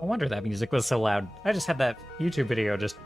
No wonder that music was so loud. I just had that YouTube video just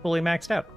fully maxed out.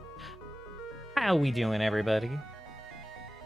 How we doing, everybody?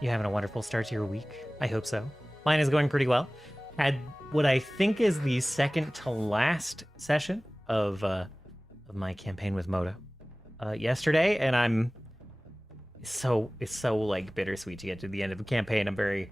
You having a wonderful start to your week? I hope so. Mine is going pretty well. Had what I think is the second to last session of my campaign with Moto yesterday, and it's so like bittersweet to get to the end of the campaign. I'm very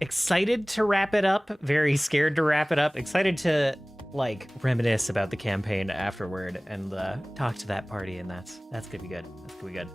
excited to wrap it up, very scared to wrap it up, excited to like reminisce about the campaign afterward and talk to that party, and that's gonna be good. That's gonna be good.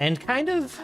And kind of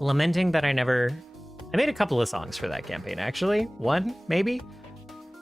lamenting that I made a couple of songs for that campaign, actually. One, maybe.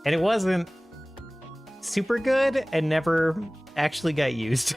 And it wasn't super good and never actually got used.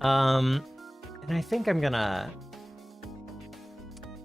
And I think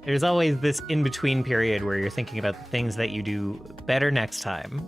there's always this in-between period where you're thinking about the things that you do better next time.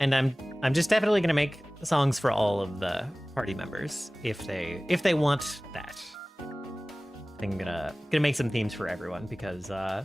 And I'm just definitely gonna make songs for all of the party members if they want that. I think I'm gonna make some themes for everyone because I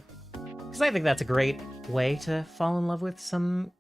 think that's a great way to fall in love with some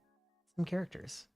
characters.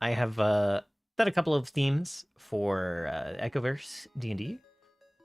I have done a couple of themes for Echoverse D&D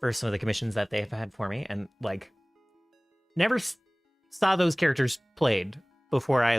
for some of the commissions that they've had for me, and like never saw those characters played before I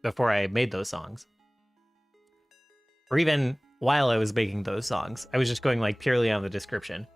before I made those songs, or even while I was making those songs. I was just going like purely on the description,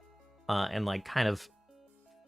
and like kind of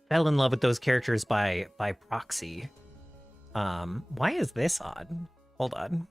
fell in love with those characters by proxy. Why is this odd? Hold on.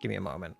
Give me a moment.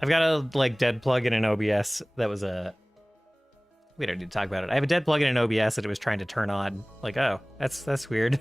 I've got a like dead plug in an OBS that was we don't need to talk about it. I have a dead plug in an OBS that it was trying to turn on. Like, oh, that's weird.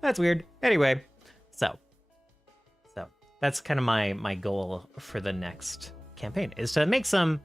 That's weird. Anyway, so that's kind of my goal for the next campaign, is to make some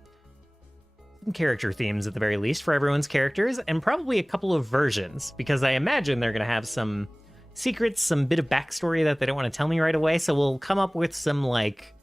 character themes at the very least for everyone's characters, and probably a couple of versions, because I imagine they're going to have some secrets, some bit of backstory that they don't want to tell me right away. So we'll come up with some like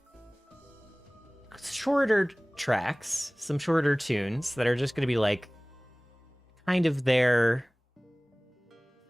shorter tracks, some shorter tunes that are just going to be like kind of their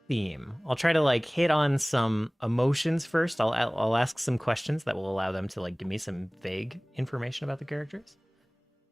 theme. I'll try to like hit on some emotions first. I'll ask some questions that will allow them to like give me some vague information about the characters,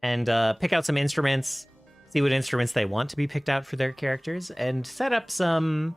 and pick out some instruments, see what instruments they want to be picked out for their characters, and set up some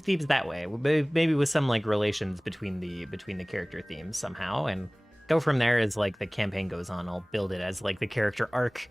themes that way. Maybe with some like relations between the character themes somehow, and go from there as like the campaign goes on. I'll build it as like the character arc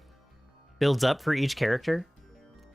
builds up for each character.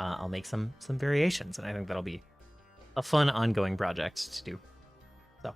I'll make some variations, and I think that'll be a fun ongoing project to do. So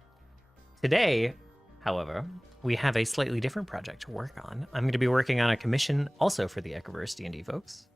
today, however, we have a slightly different project to work on. I'm going to be working on a commission also for the Echoverse D&D folks.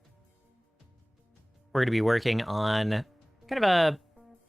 We're going to be working on kind of a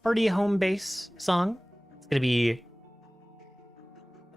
party home base song. It's going to be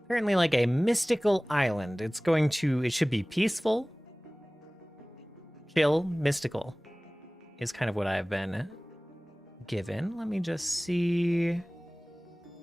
apparently like a mystical island. It should be peaceful, chill, mystical is kind of what I've been given. Let me just see.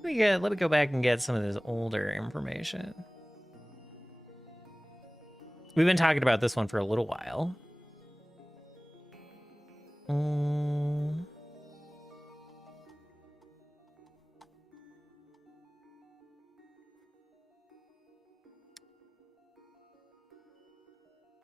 Let me go back and get some of this older information. We've been talking about this one for a little while.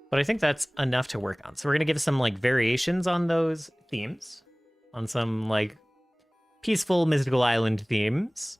But I think that's enough to work on. So we're going to give some like variations on those themes, on some like peaceful mystical island themes,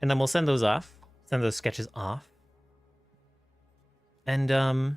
and then we'll send those sketches off, and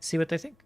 see what they think.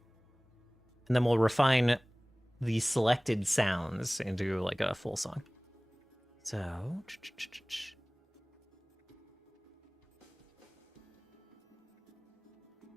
And then we'll refine the selected sounds into like a full song. So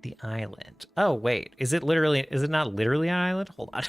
the island. Oh, wait. Is it not literally an island? Hold on.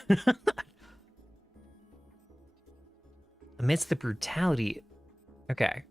Amidst the brutality. Okay.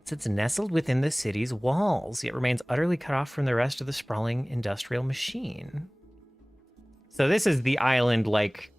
It sits nestled within the city's walls, yet remains utterly cut off from the rest of the sprawling industrial machine. So this is the island, like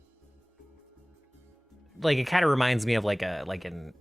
it kind of reminds me of like an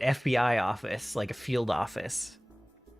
FBI office, like a field office,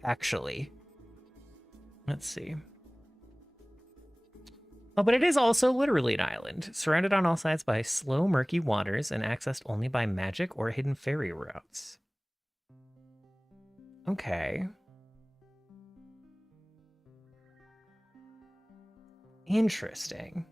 actually. Let's see. Oh, but it is also literally an island, surrounded on all sides by slow, murky waters and accessed only by magic or hidden ferry routes. Okay. Interesting.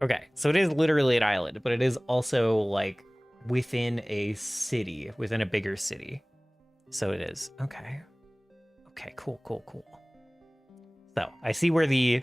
Okay, so it is literally an island, but it is also like within a city, within a bigger city. So it is. Okay. Okay, cool. So I see where the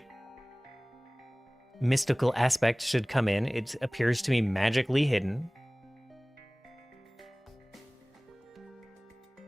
mystical aspect should come in. It appears to be magically hidden.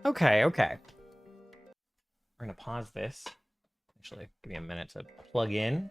Okay. We're gonna pause this. Actually, give me a minute to plug in.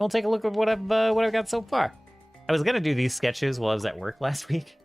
We'll take a look at what I've got so far. I was gonna do these sketches while I was at work last week.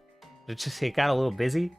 It got a little busy.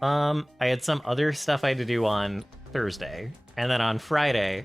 I had some other stuff I had to do on Thursday, and then on Friday,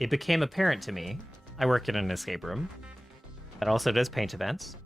it became apparent to me. I work in an escape room that also does paint events.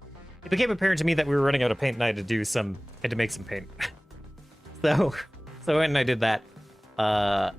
It became apparent to me that we were running out of paint, and I had to make some paint. so I went and I did that. I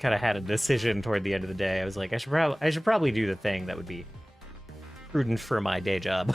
kind of had a decision toward the end of the day. I was like, I should probably do the thing that would be prudent for my day job.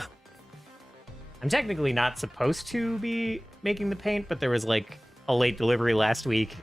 I'm technically not supposed to be making the paint, but there was like a late delivery last week,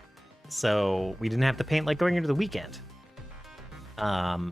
so we didn't have the paint like going into the weekend. And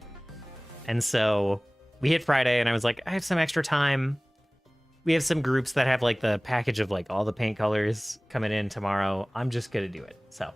so we hit Friday, and I was like, I have some extra time. We have some groups that have like the package of like all the paint colors coming in tomorrow. I'm just gonna do it. So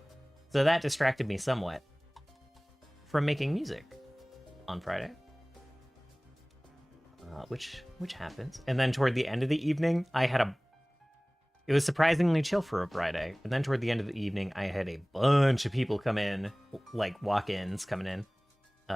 that distracted me somewhat from making music on Friday. Which happens. And then toward the end of the evening, it was surprisingly chill for a Friday. And then toward the end of the evening, I had a bunch of people come in, like walk-ins coming in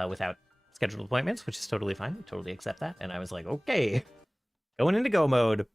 without scheduled appointments, which is totally fine. I totally accept that. And I was like, okay, going into go mode.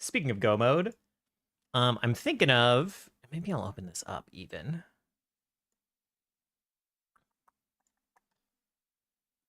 Speaking of go mode, I'm thinking of, maybe I'll open this up even.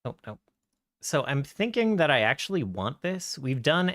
Oh, no. So I'm thinking that I actually want this. We've done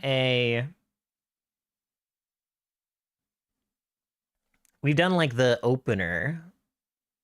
like the opener,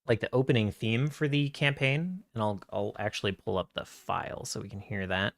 like the opening theme for the campaign, and I'll actually pull up the file so we can hear that.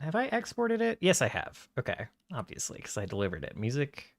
Have I exported it? Yes, I have. Okay, obviously, because I delivered it. Music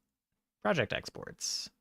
project exports.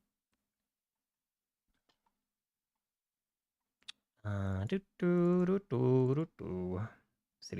City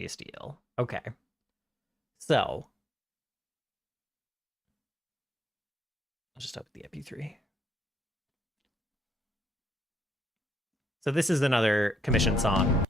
of Steel. Okay. So I'll just open the MP3. So this is another commission song.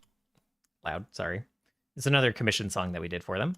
Loud, sorry. It's another commission song that we did for them.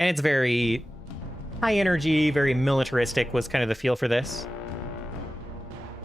And it's very high energy, very militaristic was kind of the feel for this.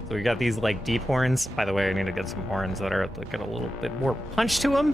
So we got these like deep horns. By the way, I need to get some horns that are like, got a little bit more punch to them.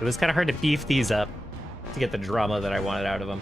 It was kind of hard to beef these up to get the drama that I wanted out of them.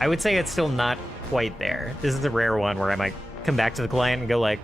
I would say it's still not quite there. This is a rare one where I might come back to the client and go like,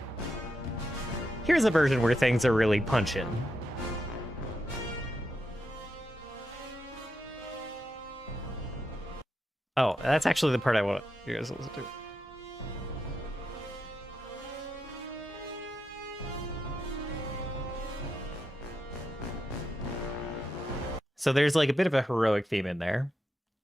here's a version where things are really punching. Oh, that's actually the part I want you guys to listen to. So there's like a bit of a heroic theme in there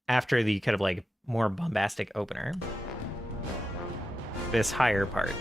after the kind of like more bombastic opener. This higher part.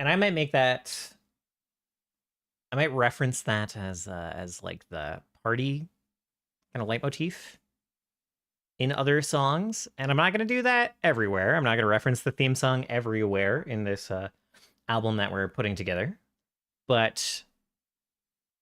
And I might make that, I might reference that as like the party kind of leitmotif in other songs. And I'm not going to do that everywhere. I'm not going to reference the theme song everywhere in this album that we're putting together. But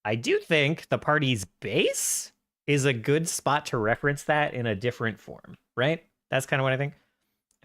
I do think the party's bass is a good spot to reference that in a different form, right? That's kind of what I think.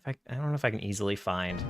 I don't know if I can easily find.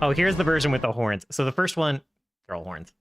Oh, here's the version with the horns. So the first one, girl horns.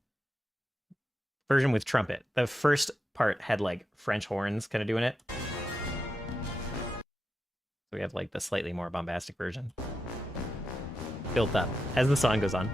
Version with trumpet. The first part had like French horns kind of doing it. So we have like the slightly more bombastic version. Built up as the song goes on.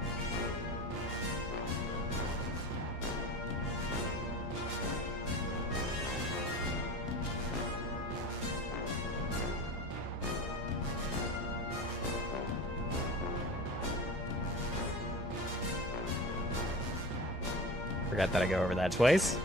Forgot that I go over that twice.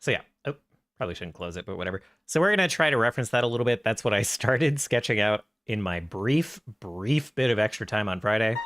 So yeah, oh, probably shouldn't close it, but whatever. So we're going to try to reference that a little bit. That's what I started sketching out in my brief bit of extra time on Friday.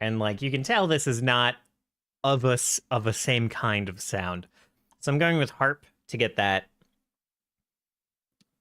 And like you can tell, this is not of a same kind of sound. So I'm going with harp to get that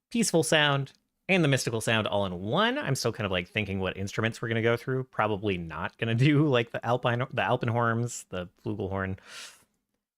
peaceful sound and the mystical sound all in one. I'm still kind of like thinking what instruments we're going to go through. Probably not going to do like the alpenhorns, the flugelhorn.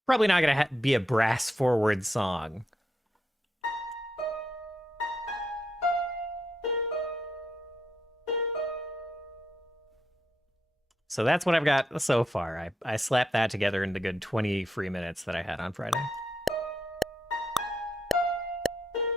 Probably not going to be a brass forward song. So that's what I've got so far. I slapped that together in the good 20 free minutes that I had on Friday.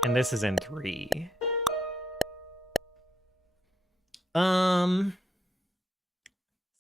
And this is in 3. So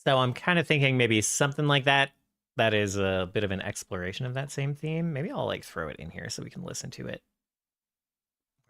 I'm kind of thinking maybe something like that. That is a bit of an exploration of that same theme. Maybe I'll like throw it in here so we can listen to it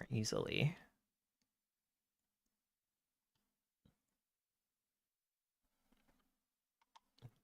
more easily.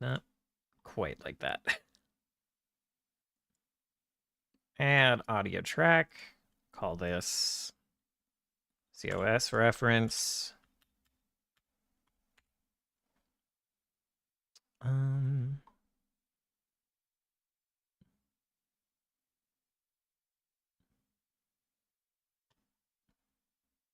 Not quite like that. Add audio track. Call this COS reference. And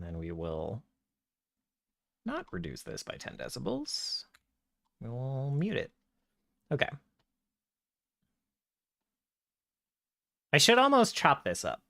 then we will not reduce this by 10 decibels. We will mute it. Okay. I should almost chop this up.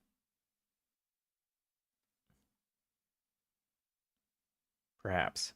Perhaps.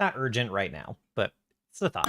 Not urgent right now, but it's a thought.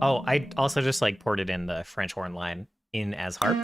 Oh, I also just like ported in the French horn line in as harp.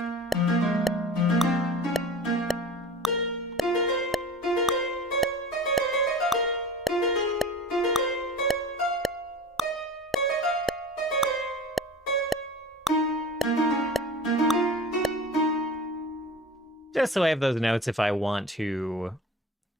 Just so I have those notes if I want to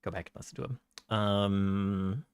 go back and listen to them.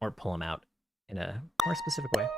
Or pull them out in a more specific way.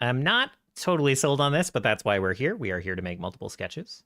I'm not totally sold on this, but that's why we're here. We are here to make multiple sketches.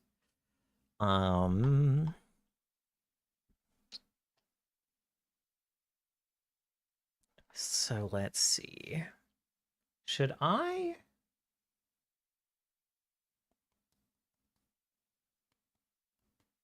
So let's see. Should I?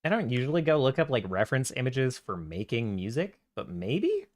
I don't usually go look up like reference images for making music, but maybe?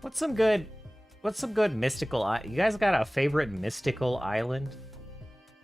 What's some good mystical... You guys got a favorite mystical island?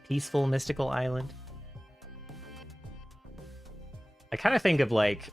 Peaceful mystical island? I kind of think of like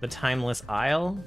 the Timeless Isle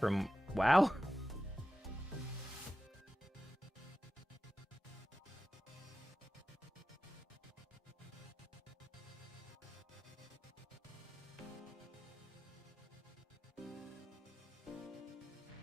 from WoW.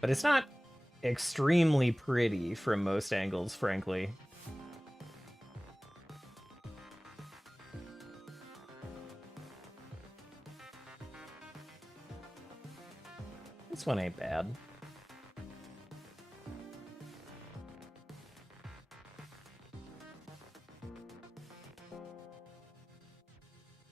But it's not extremely pretty from most angles, frankly. This one ain't bad.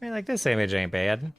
I mean, like, this image ain't bad.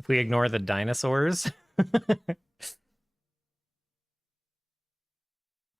If we ignore the dinosaurs.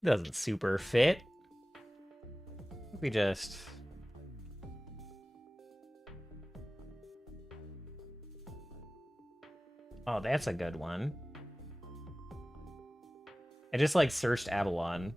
Doesn't super fit. We just... Oh, that's a good one. I just, like, searched Avalon.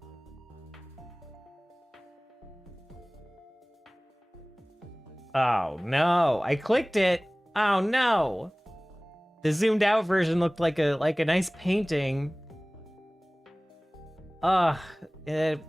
Oh, no. I clicked it. Oh, no. The zoomed out version looked like a nice painting. It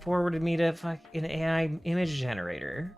forwarded me to an AI image generator.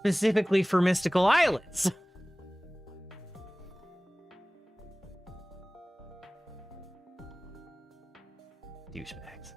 Specifically for Mystical Islands. Douchebags.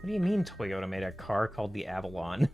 What do you mean Toyota made a car called the Avalon?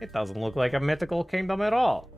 It doesn't look like a mythical kingdom at all.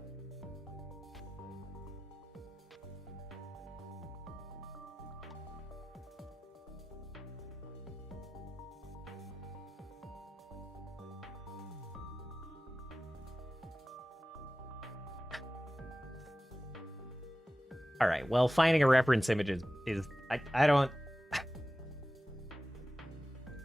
All right, well, finding a reference image is I don't...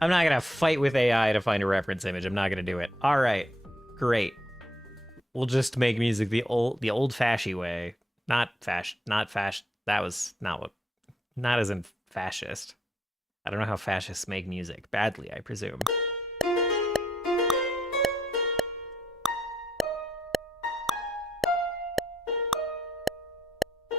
I'm not gonna fight with AI to find a reference image. I'm not gonna do it. All right, great. We'll just make music the old-fashioned way. Not fascist. That was not as in fascist. I don't know how fascists make music. Badly, I presume.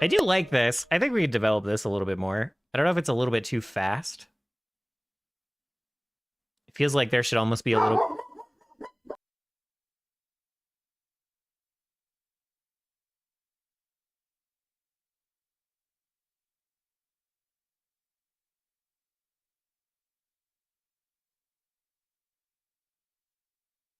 I do like this. I think we could develop this a little bit more. I don't know if it's a little bit too fast. It feels like there should almost be a little...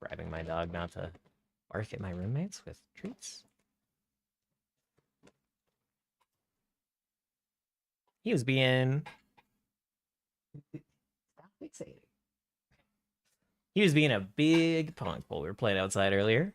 Bribing my dog not to bark at my roommates with treats. He was being... Stop fixating. He was being a big punk while we were playing outside earlier.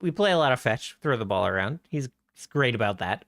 We play a lot of fetch, throw the ball around. He's great about that.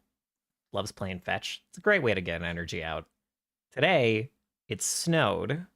Loves playing fetch. It's a great way to get energy out. Today, it snowed.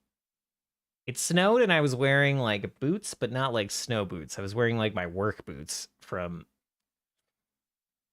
It snowed and I was wearing like boots, but not like snow boots. I was wearing like my work boots from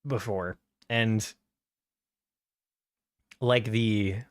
before. And like what do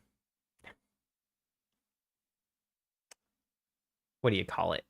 you call it?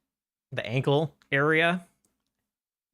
The ankle area,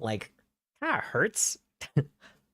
like, kind of hurts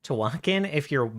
to walk in if you're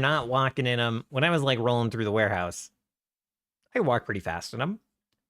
not walking in them. When I was like rolling through the warehouse, I walk pretty fast in them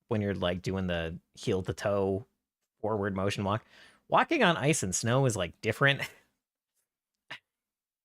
when you're like doing the heel to toe forward motion walk. Walking on ice and snow is like different.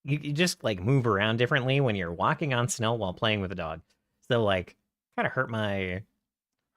You just like move around differently when you're walking on snow while playing with a dog. So like kind of hurt my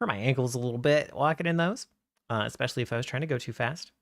ankles a little bit walking in those, especially if I was trying to go too fast.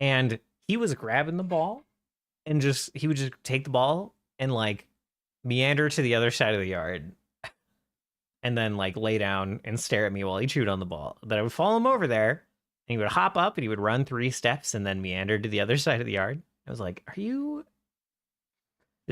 And he was grabbing the ball and he would just take the ball and like meander to the other side of the yard and then like lay down and stare at me while he chewed on the ball. Then I would follow him over there and he would hop up and he would run 3 steps and then meander to the other side of the yard. I was like, this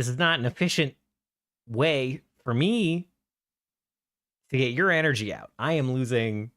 is not an efficient way for me to get your energy out. I am losing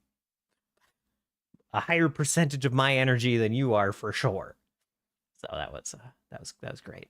a higher percentage of my energy than you are for sure. So that was great.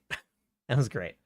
That was great.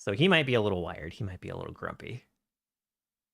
So he might be a little wired. He might be a little grumpy.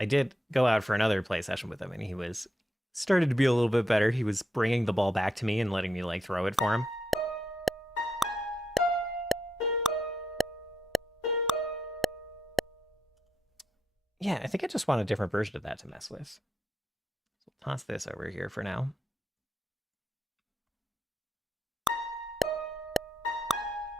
I did go out for another play session with him, and he started to be a little bit better. He was bringing the ball back to me and letting me like throw it for him. Yeah, I think I just want a different version of that to mess with. So we'll toss this over here for now.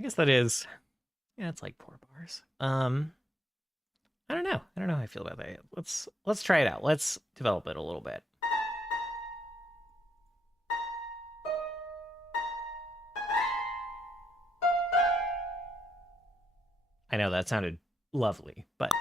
I guess that is Yeah, it's like 4 bars. I don't know. I don't know how I feel about that. Let's try it out. Let's develop it a little bit. I know that sounded lovely, but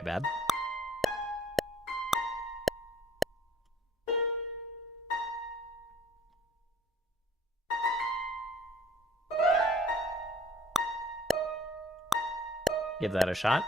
my bad. Give that a shot.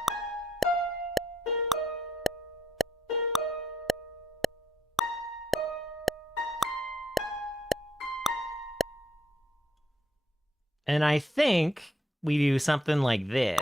And I think we do something like this.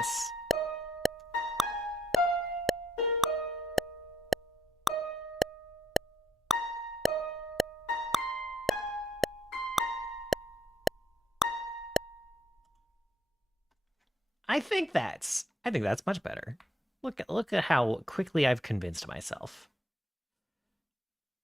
I think that's much better. Look at how quickly I've convinced myself.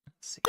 Let's see.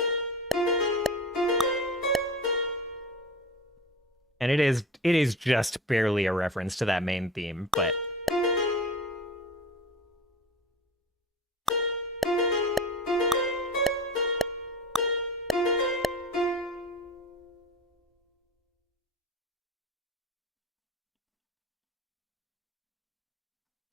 And it is just barely a reference to that main theme, but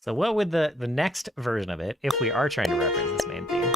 so what would the next version of it, if we are trying to reference this main theme?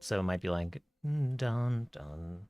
So it might be like dun dun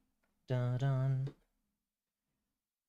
dun dun.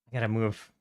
I gotta move.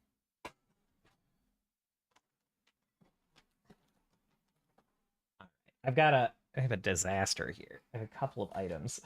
I have a disaster here. I have a couple of items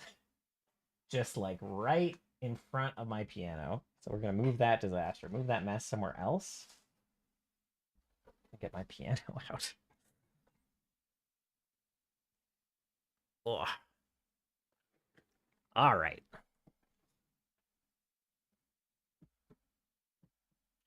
just like right in front of my piano. So we're gonna move that disaster, move that mess somewhere else. Get my piano out. Ugh. All right.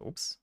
Oops.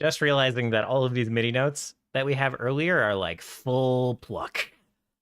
Just realizing that all of these MIDI notes that we have earlier are like full pluck.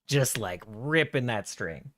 Just like ripping that string.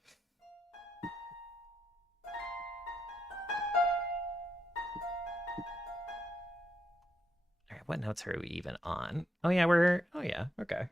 All right, what notes are we even on? Oh yeah, okay.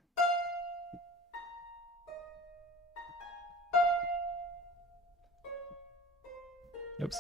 Oops.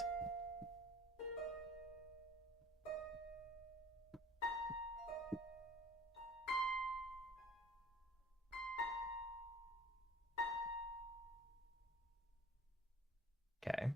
Okay.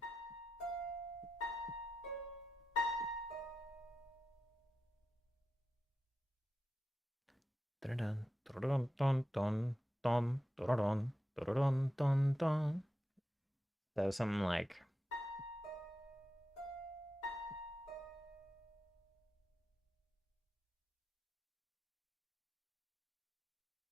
So something like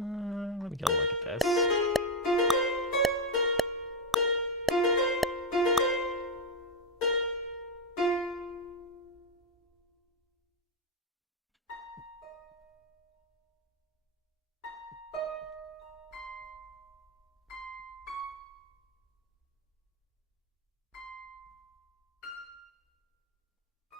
let me go look at this.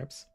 Oops.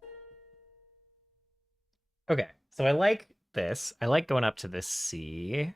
Okay, so I like this. I like going up to this C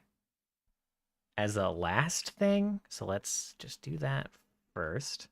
as a last thing. So let's just do that first.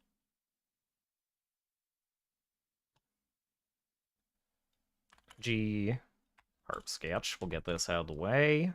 G, harp sketch. We'll get this out of the way.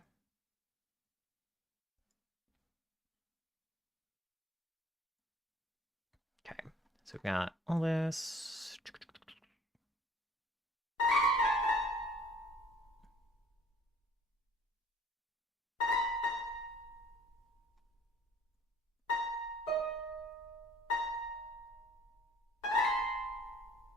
Okay, so we got all this.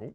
Oh.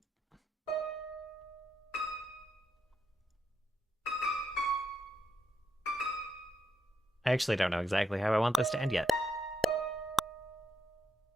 I actually don't know exactly how I want this to end yet.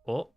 Oh.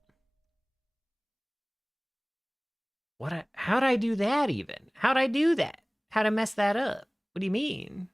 How'd I do that even? How'd I do that? How'd I mess that up? What do you mean?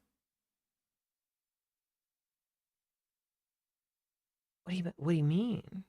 What do you mean?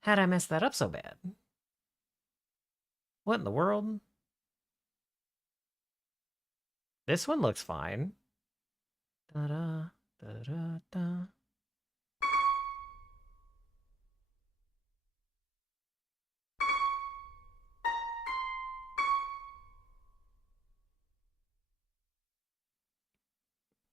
How'd I mess that up so bad? What in the world? This one looks fine. Da da da da da.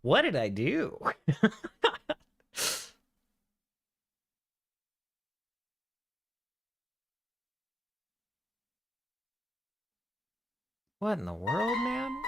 What did I do? What in the world, man?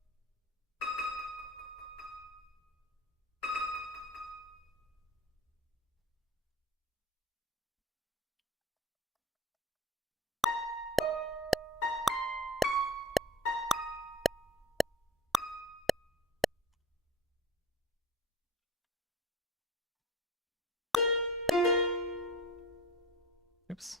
Oops.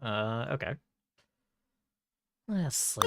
Okay. Let's see.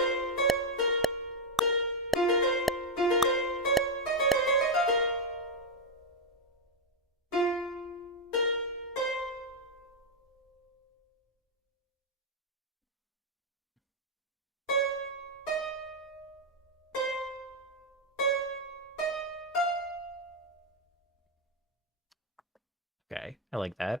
Okay, I like that.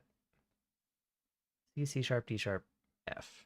C, C sharp, D sharp, F.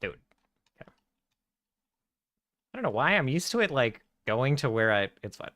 Dude. Okay. I don't know why I'm used to it, like, going to where it's fine.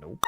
Nope.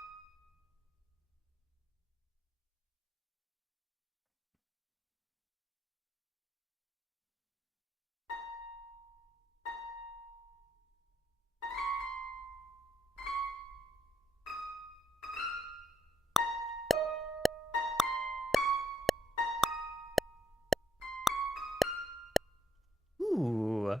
Ooh.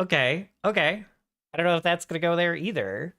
Okay, okay. I don't know if that's gonna go there either.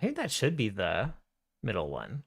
Maybe that should be the middle one.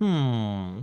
Hmm.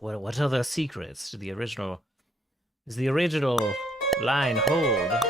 What are the secrets to the original? Is the original line hold?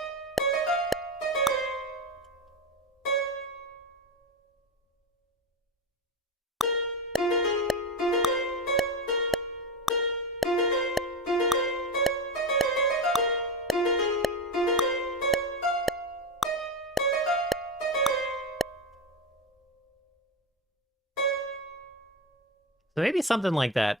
So maybe something like that.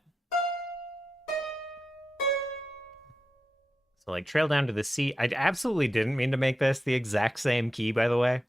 So like trail down to the sea. I absolutely didn't mean to make this the exact same key, by the way.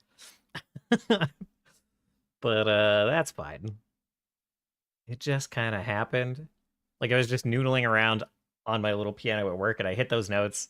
But that's fine. It just kind of happened. Like I was just noodling around on my little piano at work and I hit those notes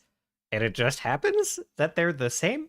and it just happens that they're the same.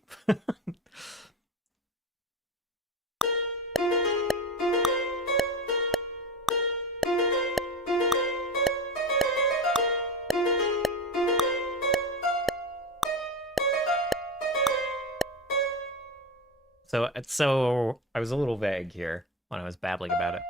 So I was a little vague here when I was babbling about it.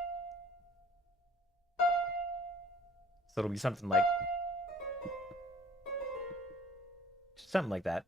So it'll be something like that.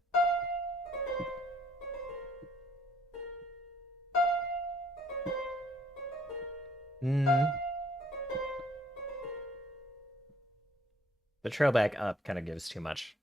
Mm, the trail back up kind of gives too much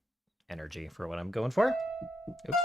energy for what I'm going for. Oops.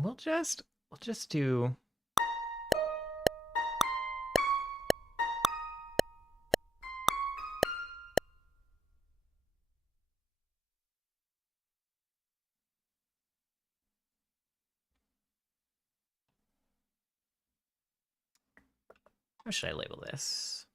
We'll just do. How should I label this?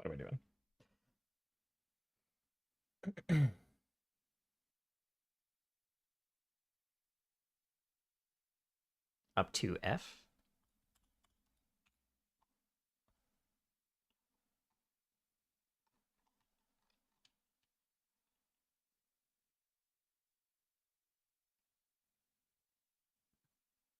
What am I doing? Up to F.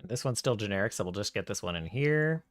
And this one's still generic, so we'll just get this one in here.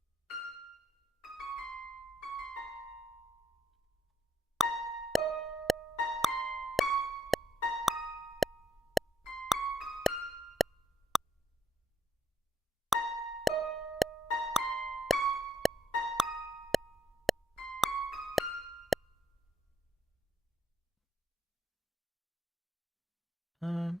Um,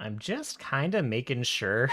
I'm just kind of making sure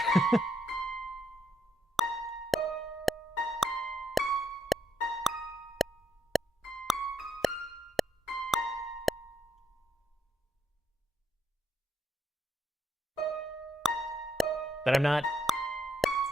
that I'm not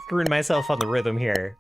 screwing myself on the rhythm here.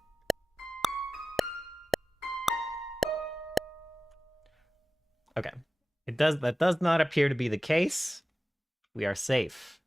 Okay. That does not appear to be the case. We are safe.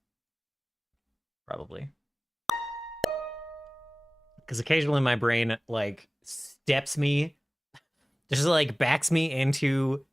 Probably. Because occasionally my brain, like, steps me, just, like, backs me into,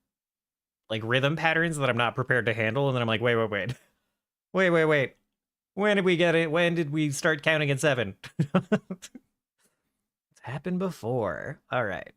like, rhythm patterns that I'm not prepared to handle, and then I'm like, wait. Wait. When did we get it? When did we start counting at 7? It's happened before. All right.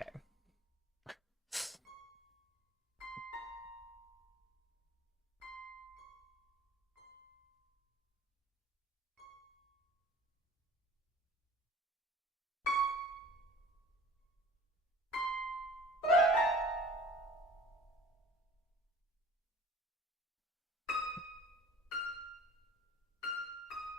Okay.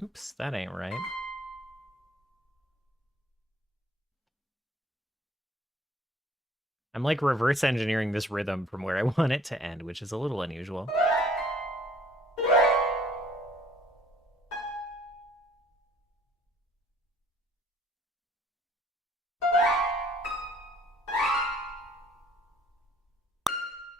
Oops, that ain't right. I'm like reverse engineering this rhythm from where I want it to end, which is a little unusual.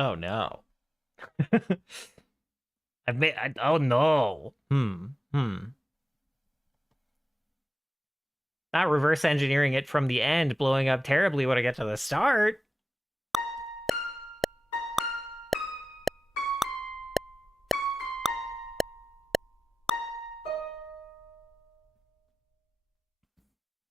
Oh no. Oh no. Not reverse engineering it from the end, blowing up terribly when I get to the start.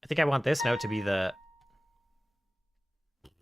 I think I want this note to be the...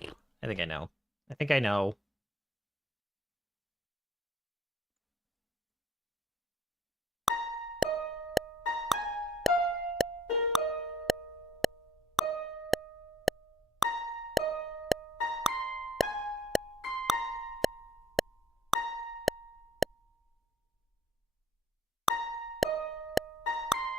I think I know. I think I know.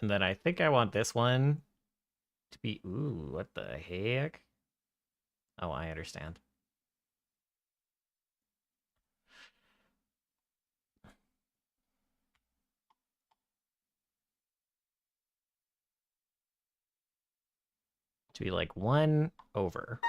And then I think I want this one to be... Ooh, what the heck? Oh, I understand. To be like 1 over.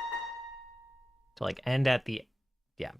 To like end at the... Yeah.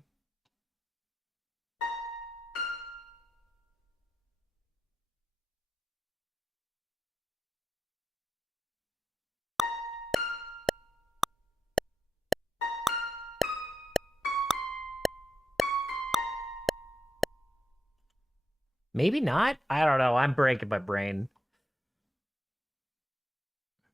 Maybe not? I don't know. I'm breaking my brain.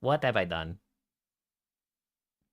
What have I done?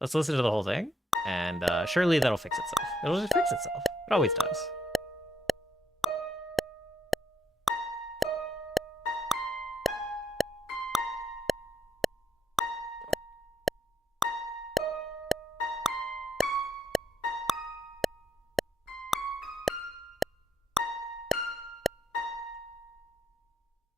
Let's listen to the whole thing, and surely that'll fix itself. It'll just fix itself. It always does.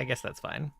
I guess that's fine.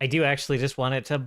I do actually just want it to...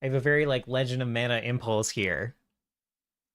I have a very, like, Legend of Mana impulse here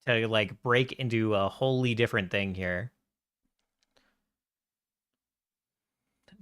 to, like, break into a wholly different thing here.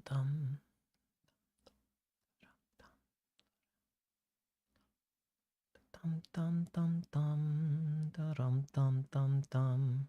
Dum, dum, dum, dum, dum, dum, dum, dum, dum.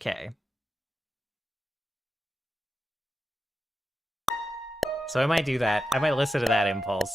Okay. So I might do that. I might listen to that impulse.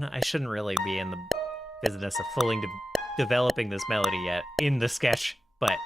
I shouldn't really be in the business of fully developing this melody yet in the sketch, but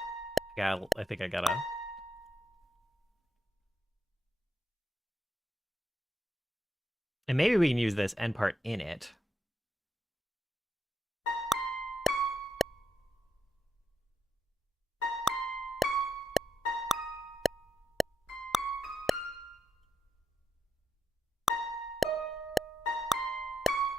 I think I gotta. And maybe we can use this end part in it.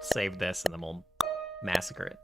Save this and then we'll massacre it.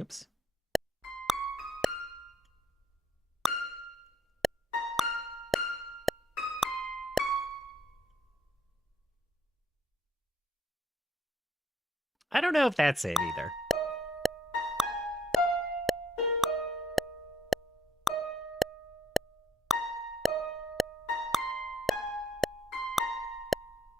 Oops. I don't know if that's it either.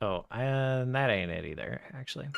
Oh, that ain't it either, actually.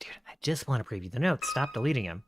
Dude, I just want to preview the notes. Stop deleting them.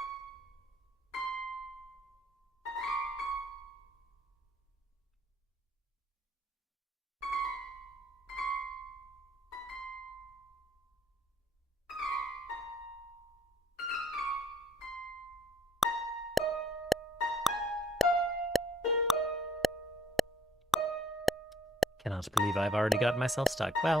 Cannot believe I've already gotten myself stuck. Well,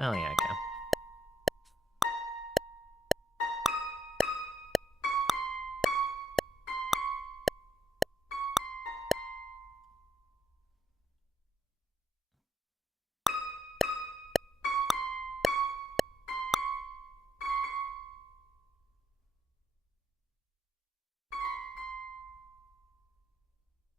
oh yeah, I can.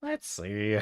Let's see.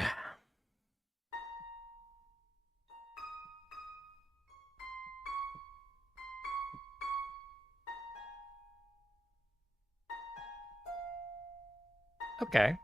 Okay.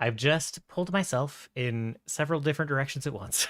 I've just pulled myself in several different directions at once.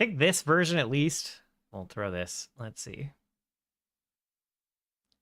I think this version at least. We'll throw this. Let's see.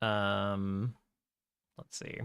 Um, let's see.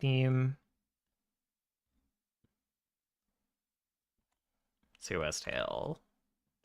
Theme. COS tail.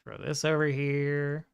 Throw this over here.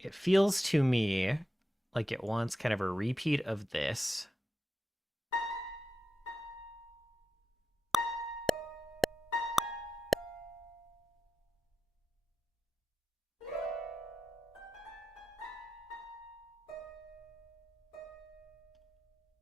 It feels to me like it wants kind of a repeat of this.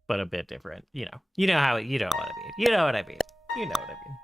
But a bit different. You know how you know what I mean. You know what I mean. You know what I mean.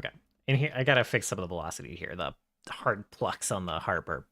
Okay. And here, I gotta fix some of the velocity here. The hard plucks on the harp are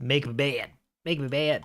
make me bad. Make me bad.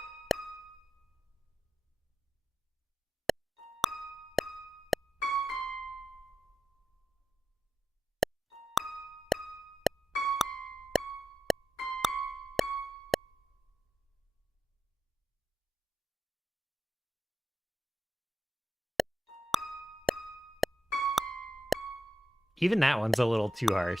Even that one's a little too harsh.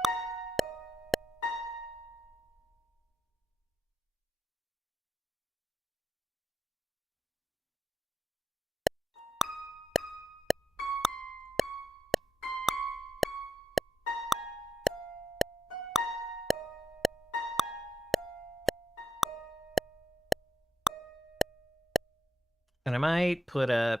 And I might put up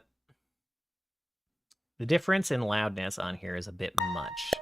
the difference in loudness on here is a bit much.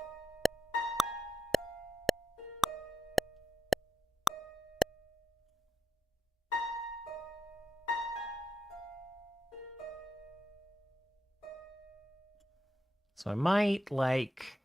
So I might like,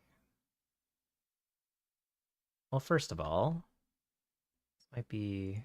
well, first of all, this might be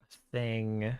a thing.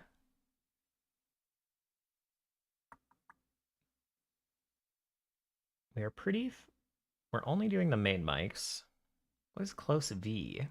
We are pretty, we're only doing the main mics. What is close V?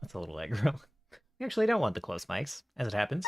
That's a little aggro. We actually don't want the close mics, as it happens.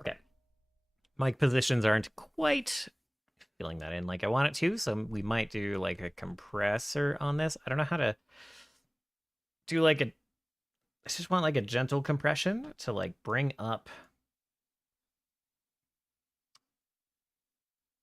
Okay. Mic positions aren't quite filling that in like I want it to, so we might do like a compressor on this. I don't know how to do like a, I just want like a gentle compression to like bring up,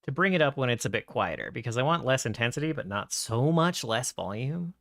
to bring it up when it's a bit quieter, because I want less intensity, but not so much less volume.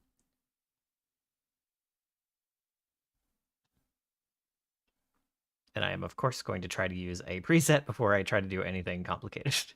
And I am, of course, going to try to use a preset before I try to do anything complicated.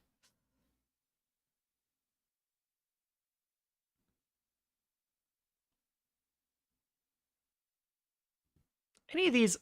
Any of these,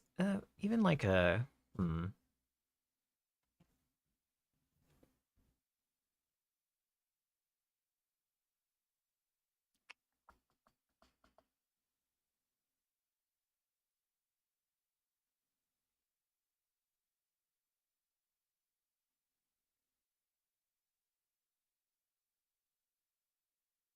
even like a,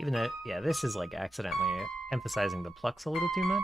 even though, yeah, this is like accidentally emphasizing the plucks a little too much.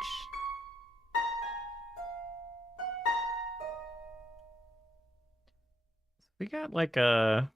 We got like a,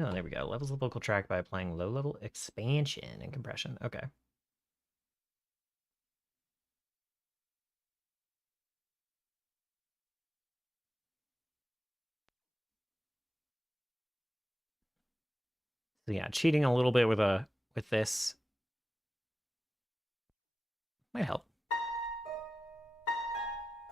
oh, there we go. Levels the vocal track by applying low-level expansion and compression. Okay. So yeah, cheating a little bit with this might help.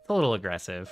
It's a little aggressive.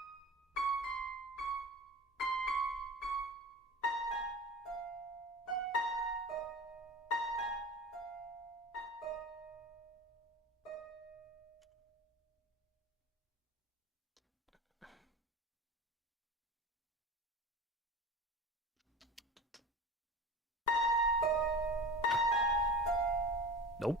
Nope.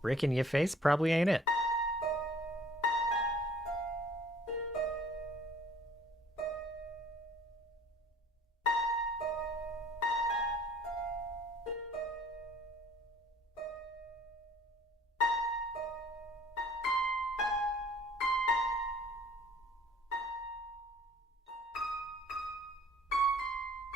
Brick in your face probably ain't it.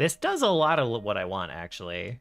This does a lot of what I want, actually.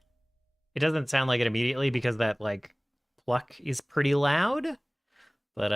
It doesn't sound like it immediately because that, like, pluck is pretty loud. But,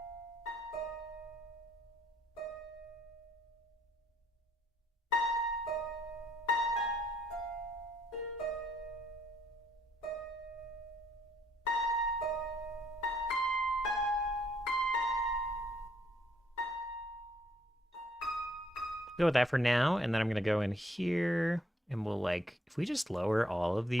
go with that for now, and then I'm gonna go in here, and we'll, like, if we just lower all of these.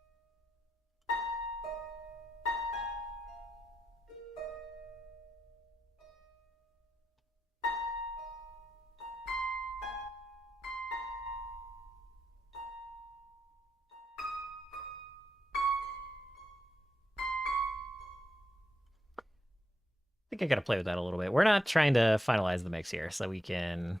I think I gotta play with that a little bit. We're not trying to finalize the mix here, so we can...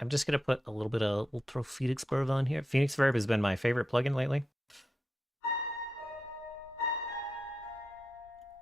I'm just gonna put a little bit of Ultra Phoenix Verb on here. Phoenix Verb has been my favorite plugin lately.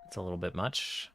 It's a little bit much.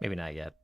Maybe not yet.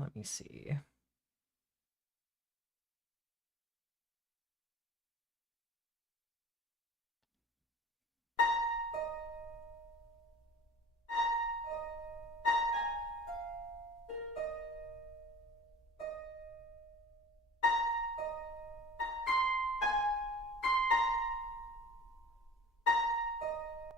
Let me see.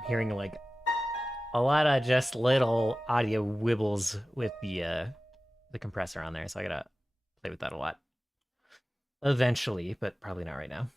I'm hearing, like, a lot of just little audio wibbles with the compressor on there, so I gotta play with that a lot. Eventually, but probably not right now.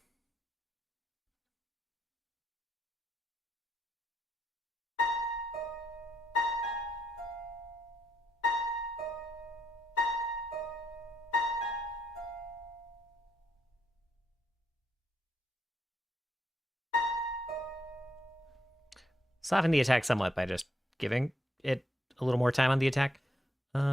Soften the attack somewhat by just giving it a little more time on the attack.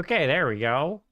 Okay, there we go.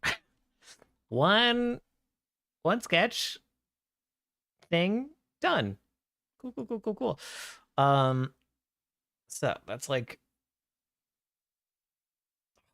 one sketch thing done. Cool, cool, cool, cool, cool. So that's like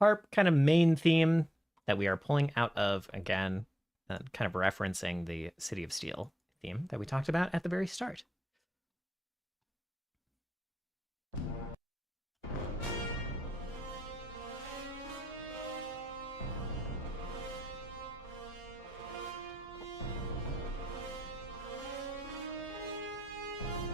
harp kind of main theme that we are pulling out of again, kind of referencing the City of Steel theme that we talked about at the very start.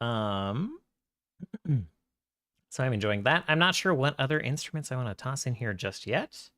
Um, so I'm enjoying that. I'm not sure what other instruments I want to toss in here just yet.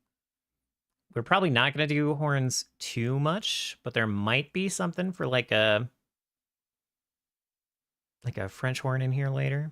We're probably not going to do horns too much, but there might be something for like a French horn in here later.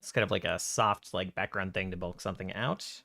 It's kind of like a soft like background thing to bulk something out.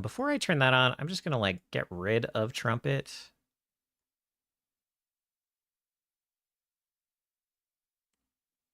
Before I turn that on, I'm just gonna like get rid of trumpet.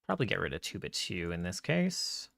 Probably get rid of tuba too in this case.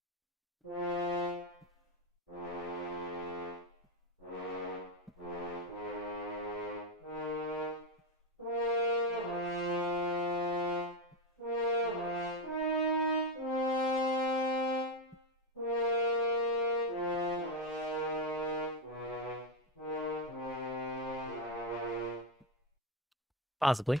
Possibly.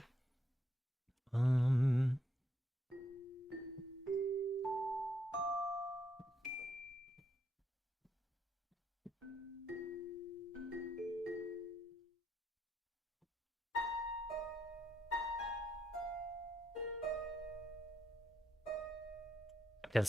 I've done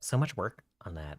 so much work on that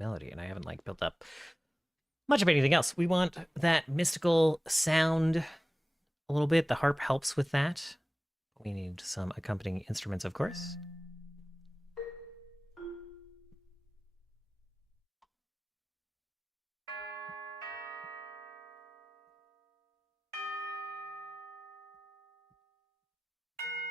melody, and I haven't like built up much of anything else. We want that mystical sound a little bit. The harp helps with that. We need some accompanying instruments, of course.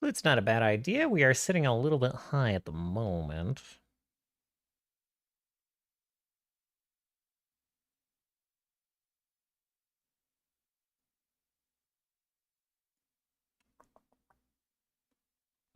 Flute's not a bad idea. We are sitting a little bit high at the moment.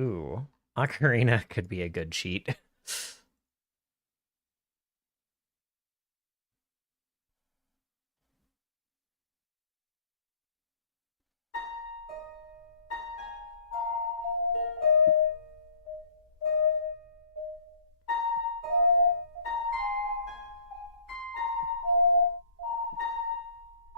Ooh, Ocarina could be a good cheat.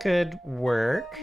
Could work.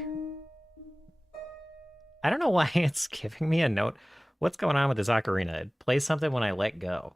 I don't know why it's giving me a note. What's going on with this ocarina? It plays something when I let go.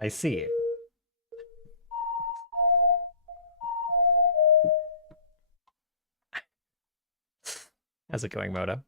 I see. How's it going, Moto?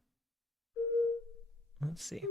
Let's see.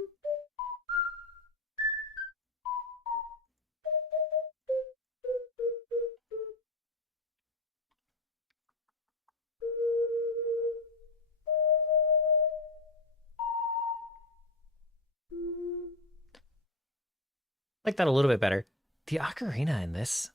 Like that a little bit better. The ocarina in this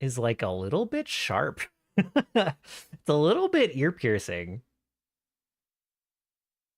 is like a little bit sharp. It's a little bit ear piercing.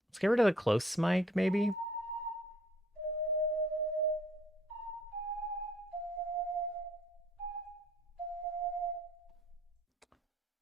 Let's get rid of the close mic, maybe.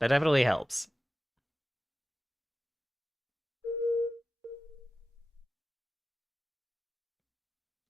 That definitely helps.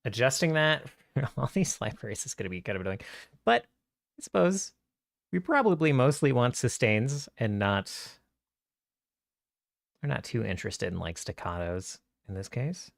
Adjusting that all these libraries is going to be kind of annoying. But I suppose we probably mostly want sustains and not. We're not too interested in like staccatos in this case.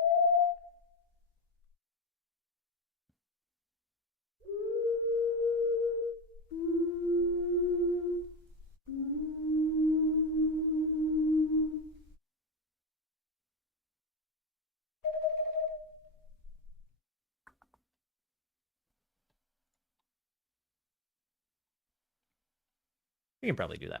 We can probably do that.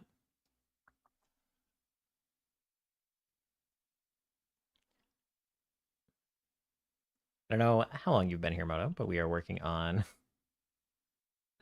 I don't know how long you've been here, Moto, but we are working on a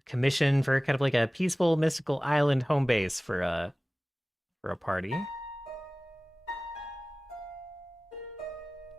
commission for kind of like a peaceful, mystical island home base for a party.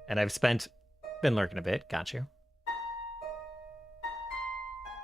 And I've been lurking a bit. Got you.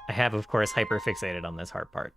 I have, of course, hyper fixated on this harp part.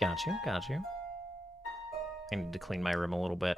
Got you. Got you. I need to clean my room a little bit.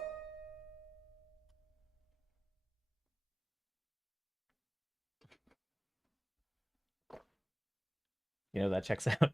You know, that checks out.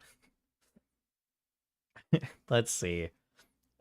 Let's see.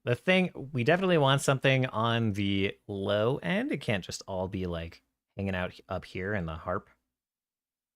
The thing, we definitely want something on the low end. It can't just all be like hanging out up here in the harp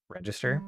register.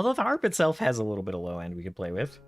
Although the harp itself has a little bit of low end we could play with.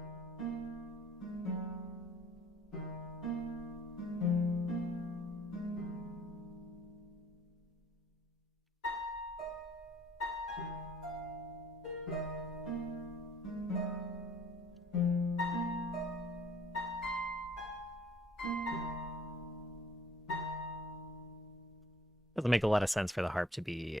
Doesn't make a lot of sense for the harp to be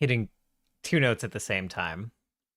hitting two notes at the same time.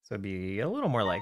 So it'd be a little more like.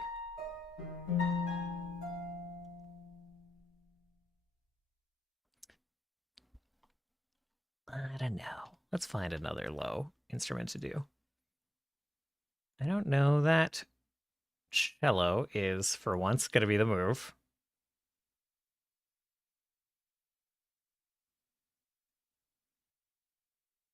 I don't know. Let's find another low instrument to do. I don't know that cello is, for once, going to be the move.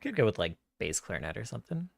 Could go with like bass clarinet or something.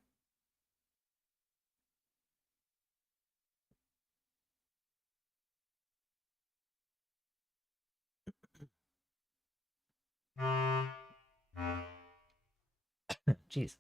Jeez.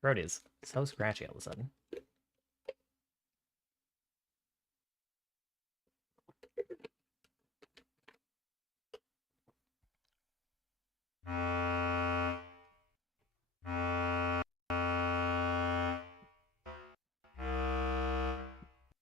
Throat is so scratchy all of a sudden.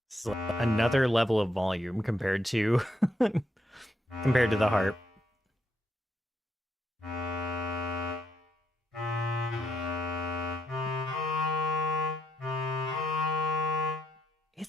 This is another level of volume compared to compared to the harp.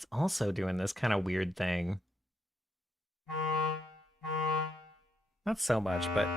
It's also doing this kind of weird thing. Not so much, but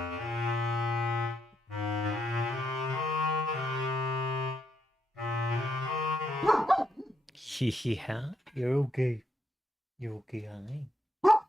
yeah, you're okay. You're okay, honey.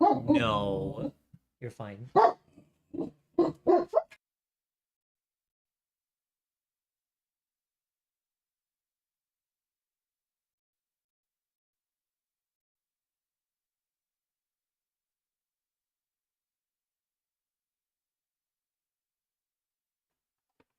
No, you're fine.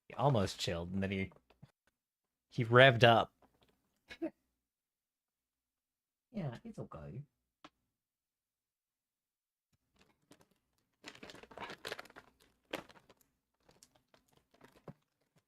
He almost chilled, and then he revved up. Yeah, it's okay.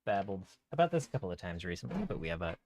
Babbled about this a couple of times recently, but we have a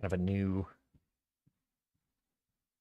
kind of a new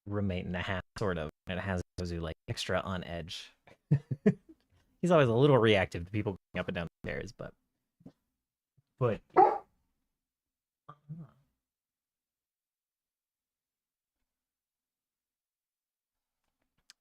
roommate in the house, sort of, and it has Ozu like extra on edge. He's always a little reactive to people going up and down the stairs, but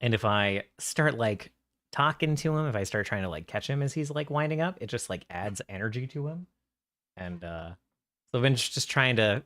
and if I start like talking to him, if I start trying to like catch him as he's like winding up, it just like adds energy to him. And so I've been just trying to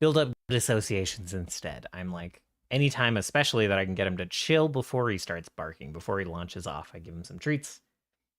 build up good associations instead. I'm like, anytime, especially that I can get him to chill before he starts barking, before he launches off, I give him some treats.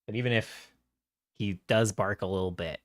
But even if he does bark a little bit,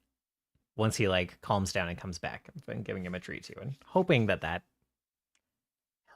once he like calms down and comes back, I've been giving him a treat too, and hoping that that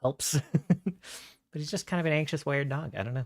helps. But he's just kind of an anxious, wired dog. I don't know.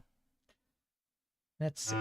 Let's see.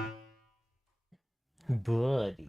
Buddy.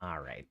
All right.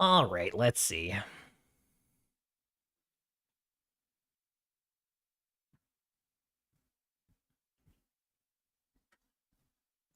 All right, let's see. I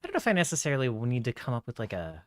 don't know if I necessarily need to come up with like a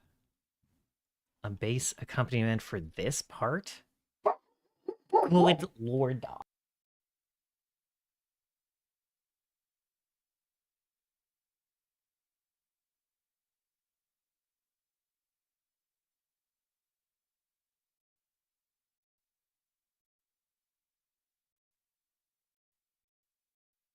bass accompaniment for this part. Good lord.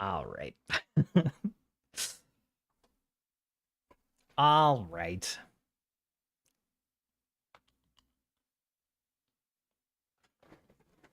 All right. All right.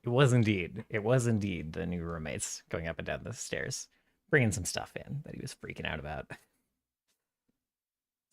It was indeed. It was indeed the new roommates going up and down the stairs, bringing some stuff in that he was freaking out about.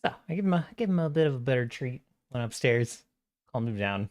So I give him a bit of a better treat. Went upstairs. Calmed him down.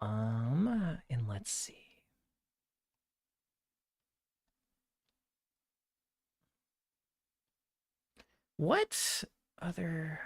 And let's see. What other?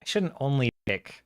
I shouldn't only pick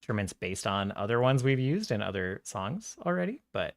instruments based on other ones we've used in other songs already, but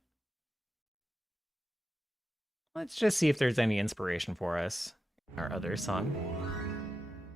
let's just see if there's any inspiration for us in our other song.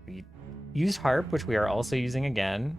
We used harp, which we are also using again.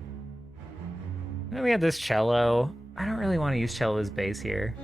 And then we had this cello. I don't really want to use cello as bass here.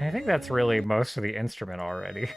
I think that's really most of the instrument already.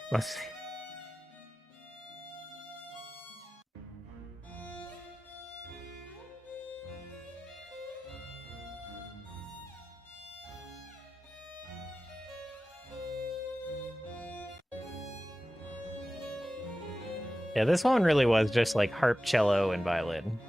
Yeah, this one really was just like harp, cello, and violin.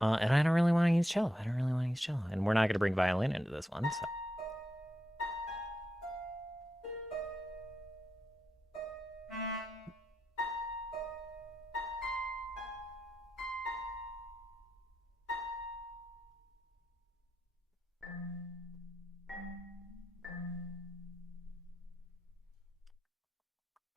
And I don't really want to use cello. And we're not going to bring violin into this one, so.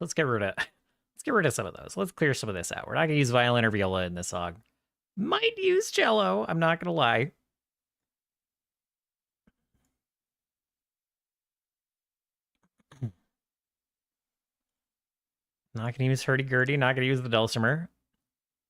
Let's get rid of some of those. Let's clear some of this out. We're not gonna use violin or viola in this song. Might use cello. I'm not gonna lie. Not gonna use hurdy-gurdy. Not gonna use the dulcimer.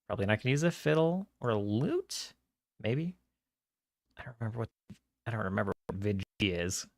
Probably not gonna use a fiddle or a lute. Maybe. I don't remember what Vig is.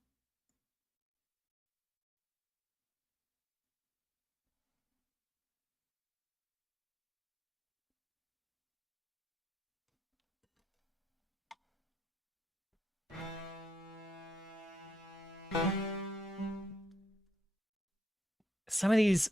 Some of these.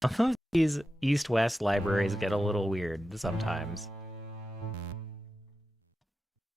Some of these East-West libraries get a little weird sometimes.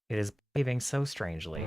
It is behaving so strangely.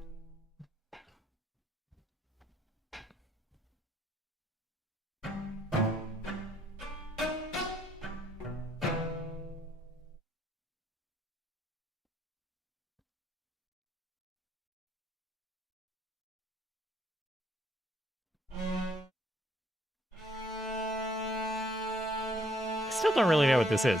Still don't really know what this is.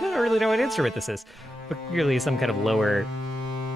Don't really know what instrument this is, but clearly some kind of lower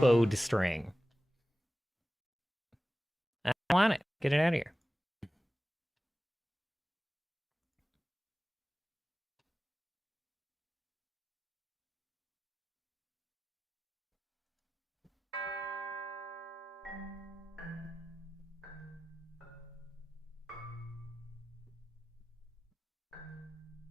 bowed string. I don't want it. Get it out of here.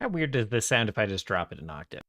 How weird does this sound if I just drop it an octave?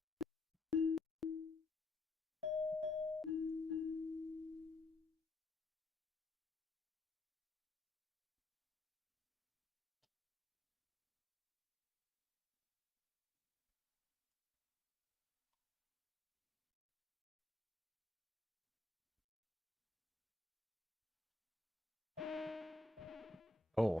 Oh.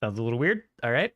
Sounds a little weird. All right.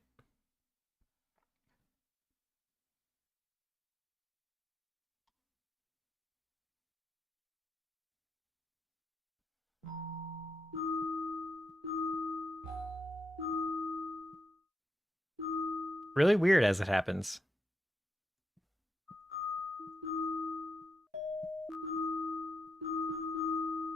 Really weird as it happens.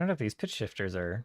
I don't know if these pitch shifters are.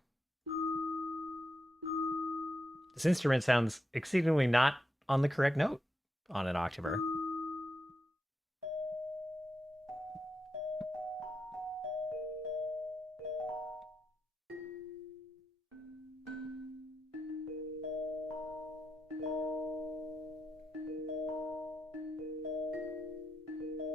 This instrument sounds exceedingly not on the correct note on an octaver.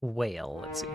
Whale, let's see.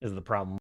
Is the problem.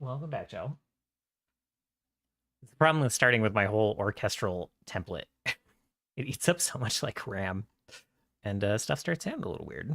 Welcome back, Joe. It's the problem with starting with my whole orchestral template. It eats up so much like RAM, and stuff starts sounding a little weird.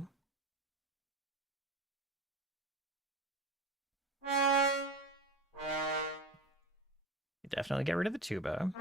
You definitely get rid of the tuba.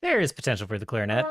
There is potential for the clarinet.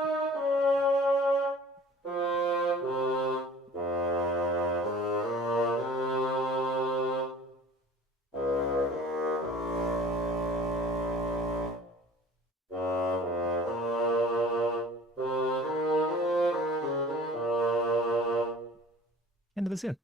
End of the tune.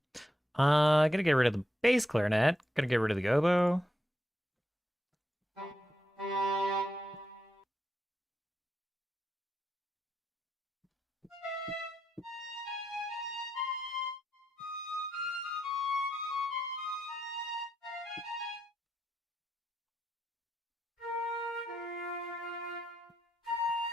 Gonna get rid of the bass clarinet. Gonna get rid of the oboe.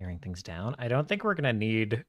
Narrowing things down. I don't think we're gonna need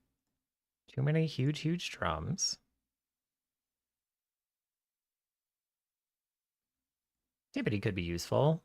too many huge drums. Timpani could be useful.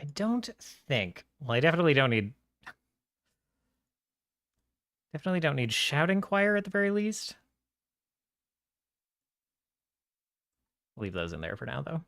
I don't think. Well, I definitely don't need shouting choir at the very least. Leave those in there for now, though.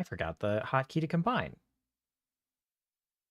I forgot the hotkey to combine.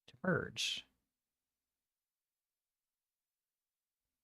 To merge.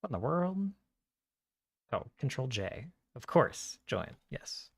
What in the world? Oh, Control J. Of course, join. Yes.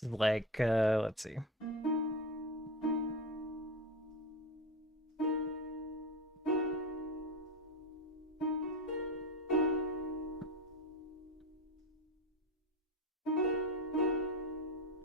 This is like, let's see.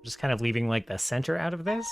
Just kind of leaving like the center out of this.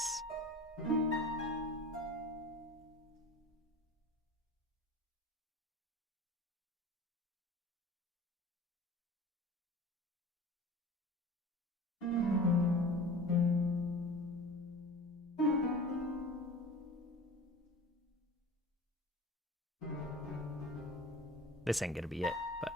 This ain't gonna be it, but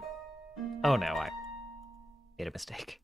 oh no, I made a mistake.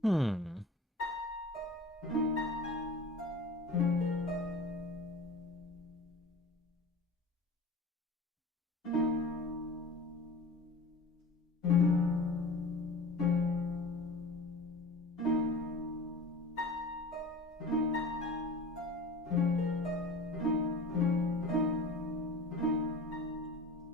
Hmm.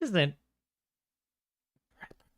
This isn't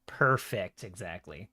perfect exactly.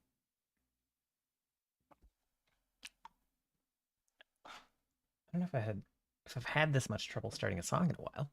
I don't know if I've had this much trouble starting a song in a while.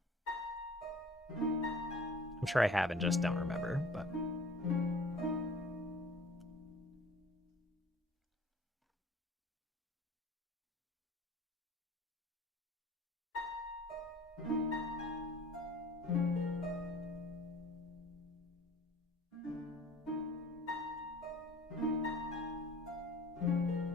I'm sure I have and just don't remember, but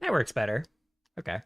That works better. Okay.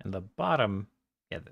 And the bottom, okay.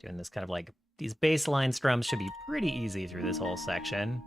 Doing this kind of like, these bass line strums should be pretty easy through this whole section.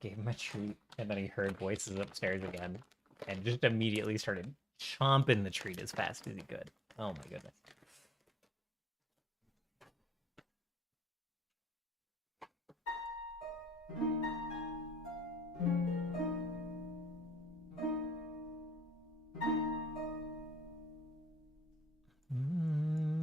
Gave him a treat, and then he heard voices upstairs again, and just immediately started chomping the treat as fast as he could. Oh my goodness.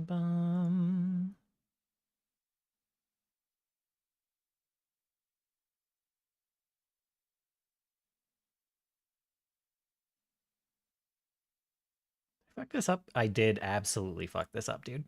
Bum. Fuck this up. I did absolutely fuck this up, dude.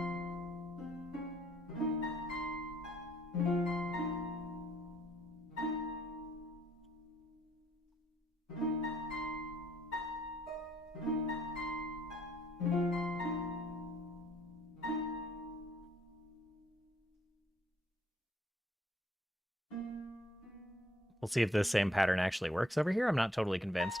We'll see if this same pattern actually works over here. I'm not totally convinced.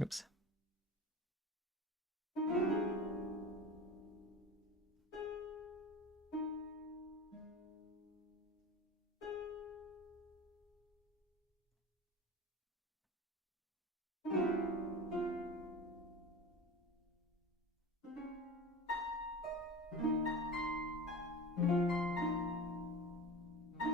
Oops.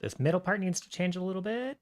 This middle part needs to change a little bit.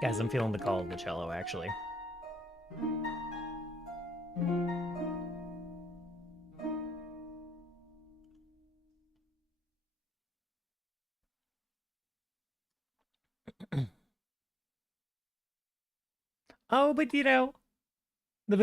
Guys, I'm feeling the call of the cello, actually. Oh, but you know, the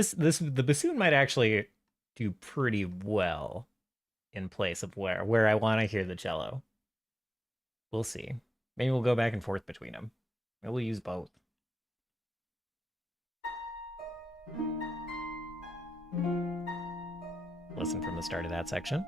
bassoon might actually do pretty well in place of where I want to hear the cello. We'll see. Maybe we'll go back and forth between them. Maybe we'll use both. Listen from the start of that section.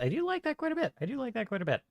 I do like that quite a bit. I do like that quite a bit.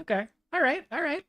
Okay. All right. All right.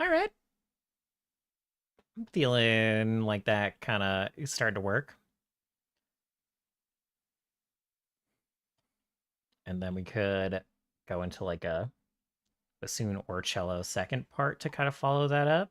All right. I'm feeling like that kind of is starting to work. And then we could go into like a bassoon or cello second part to kind of follow that up.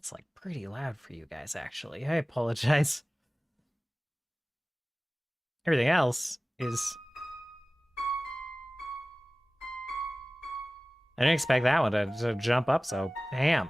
That's like pretty loud for you guys, actually. I apologize. Everything else is... I didn't expect that one to jump up, so damn.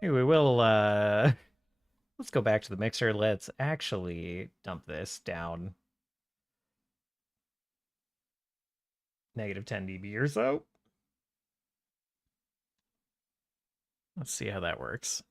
Hey, we will, let's go back to the mixer. Let's actually dump this down -10 dB or so. Let's see how that works.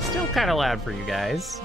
Still kind of loud for you guys.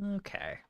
Okay.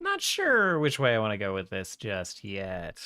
Not sure which way I want to go with this just yet.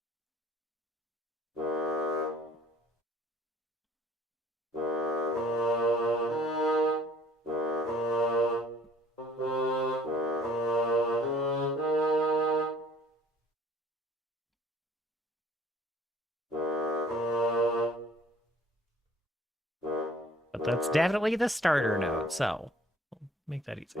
But that's definitely the starter note, so we'll make that easy.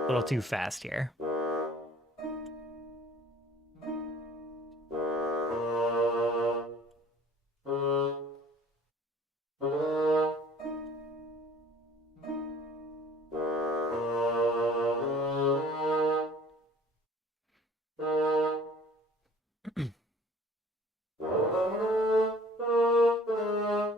A little too fast here.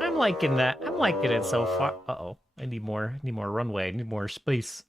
I'm liking that. I'm liking it so far. Uh-oh. I need more runway. I need more space.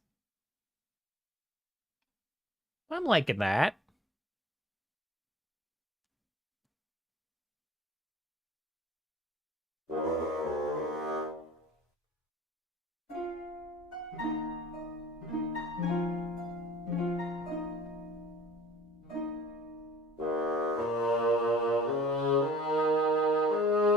I'm liking that.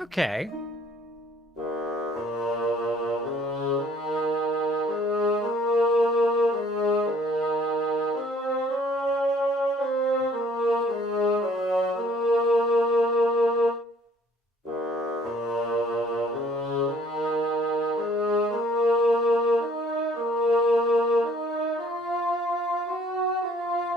Okay.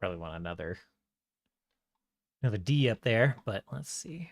Probably want another D up there, but let's see.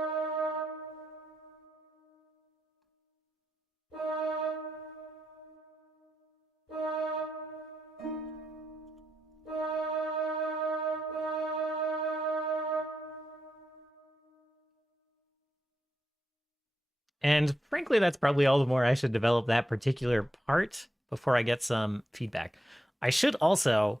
And frankly, that's probably all the more I should develop that particular part before I get some feedback. I should also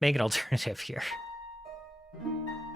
make an alternative here.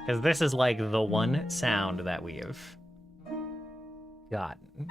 Because this is like the one sound that we have gotten.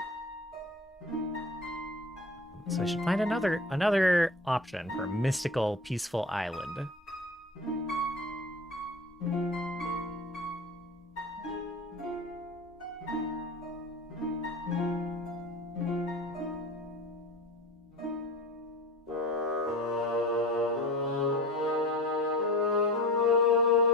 So I should find another option for mystical, peaceful island.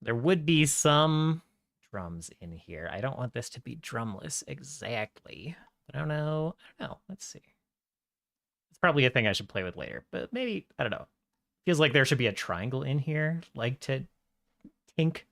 There would be some drums in here. I don't want this to be drumless exactly. But I don't know. Let's see. It's probably a thing I should play with later, but maybe, I don't know. Feels like there should be a triangle in here, like to tink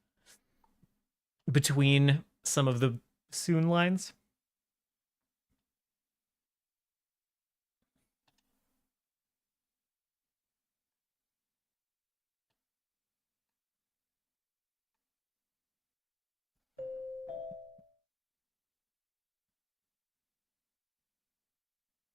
between some of the soon lines.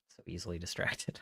So easily distracted.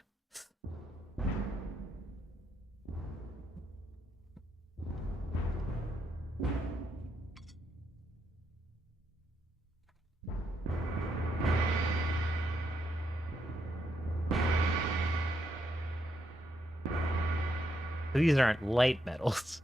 These aren't light metals.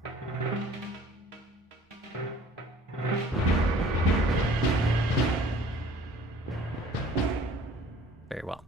Very well.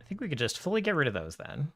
I think we could just fully get rid of those then.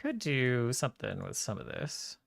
Could do something with some of this.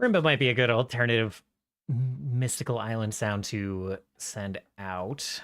Rimba might be a good alternative mystical island sound to send out.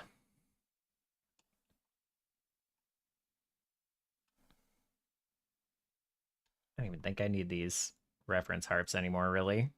I don't even think I need these reference harps anymore, really.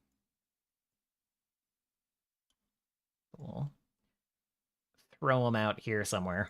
We'll throw them out here somewhere.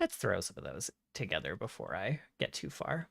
Let's throw some of those together before I get too far.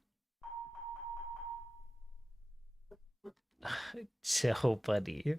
Chill, buddy.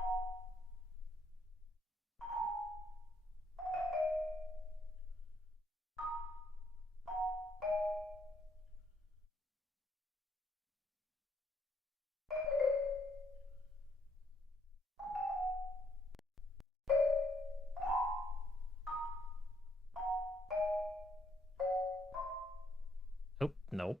Oh, nope.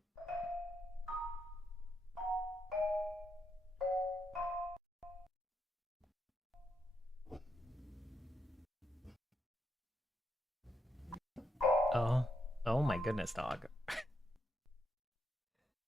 Oh, oh my goodness, dog.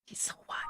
He's so wild.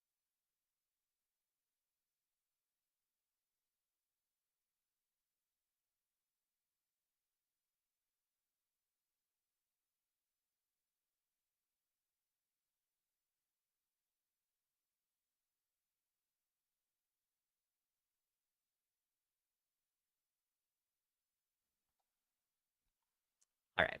All right.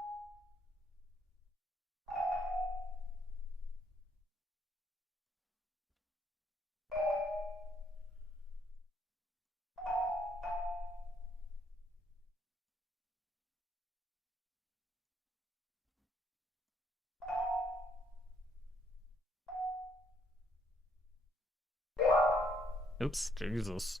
Oops, Jesus.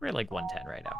We're at like 110 right now.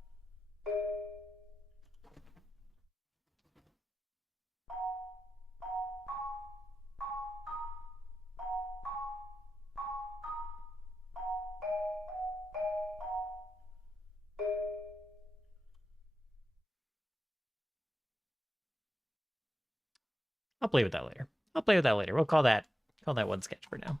I'll play with that later. I'll play with that later. We'll call that one sketch for now.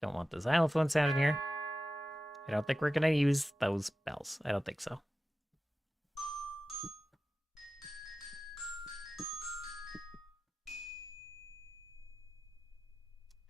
Don't want the xylophone sound in here. I don't think we're gonna use those bells. I don't think so.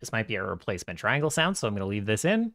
This might be a replacement triangle sound, so I'm gonna leave this in.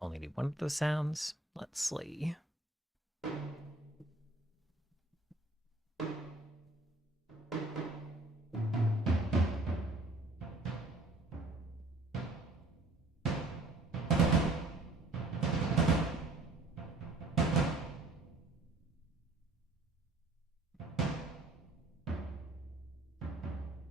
Only need one of those sounds. Let's see.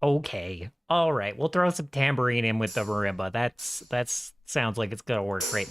Okay. All right. We'll throw some tambourine in with the marimba. That's sounds like it's gonna work great.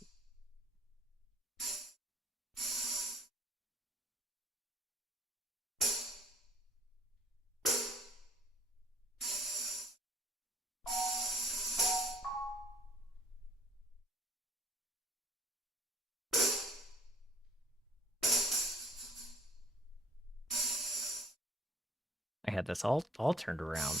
I had this all turned around.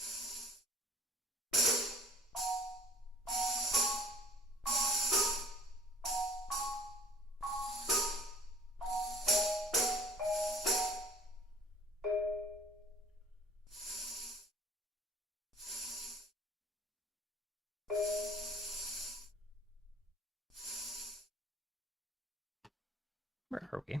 Where are we?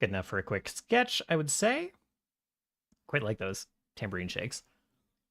Good enough for a quick sketch, I would say. Quite like those tambourine shakes.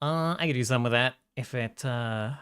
I could do some with that if it comes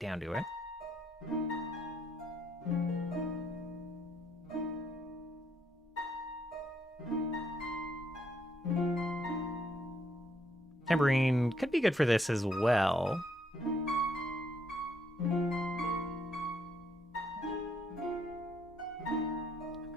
down to it. Tambourine could be good for this as well.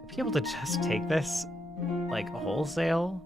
I'd be able to just take this, like, wholesale.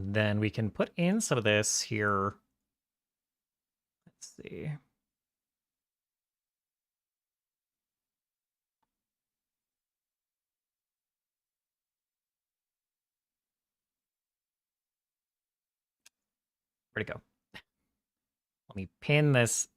Then we can put in some of this here. Let's see. Where'd it go? Let me pin this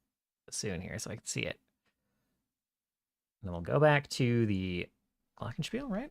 soon here so I can see it. And then we'll go back to the glockenspiel, right?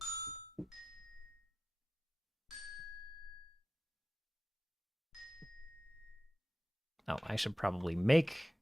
Oh, I should probably make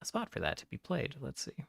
a spot for that to be played. Let's see.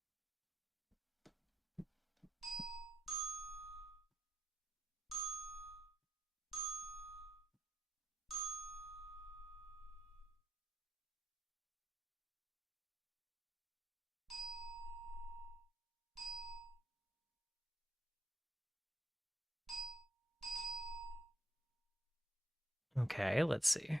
Okay, let's see.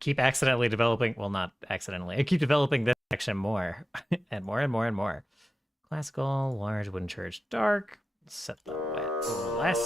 keep accidentally developing, well, not accidentally, I keep developing this section more and more and more and more. Classical, large, wooden church, dark. Set the wet a little less.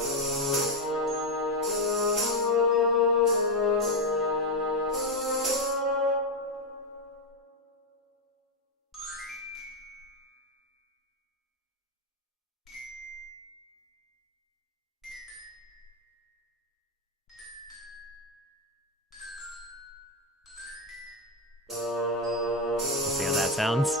See how that sounds.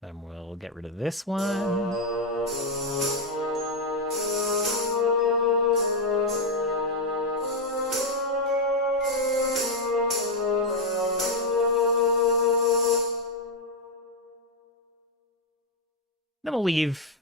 Then we'll get rid of this one. Then we'll leave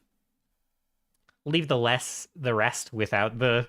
the rest without the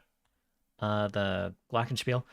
glockenspiel.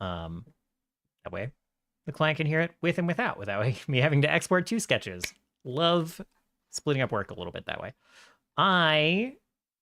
That way the client can hear it with and without me having to export 2 sketches. Love splitting up work a little bit that way. And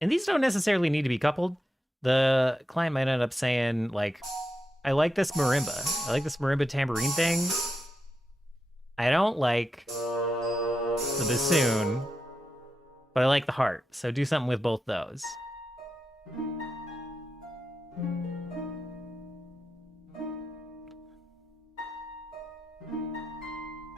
these don't necessarily need to be coupled. The client might end up saying, like, I like this marimba. I like this marimba tambourine thing. I don't like the bassoon, but I like the heart. So do something with both those.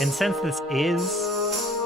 And since this is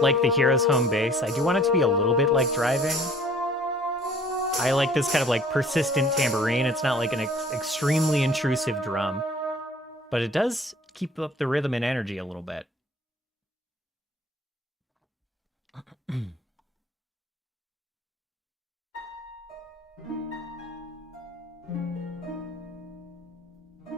like the hero's home base, I do want it to be a little bit like driving. I like this kind of like persistent tambourine. It's not like an extremely intrusive drum, but it does keep up the rhythm and energy a little bit.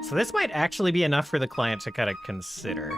So this might actually be enough for the client to kind of consider.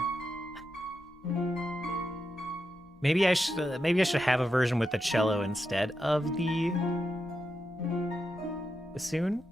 Maybe I should have a version with the cello instead of the bassoon.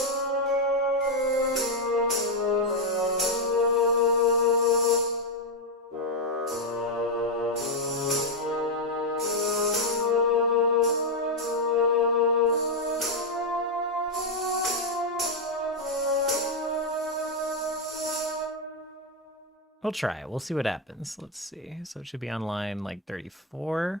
We'll try it. We'll see what happens. Let's see. So it should be on line like 34-ish.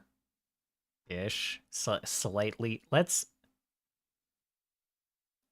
Slightly. Let's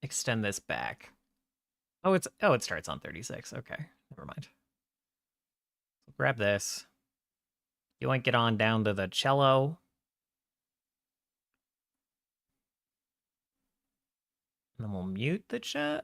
extend this back. Oh, it starts on 36. Okay, never mind. So grab this. You want to get on down to the cello. And then we'll mute the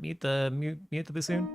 mute the bassoon.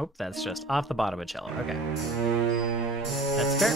Oh, that's just off the bottom of cello. Okay. That's fair.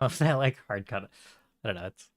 of that like hard cut. I don't know. It's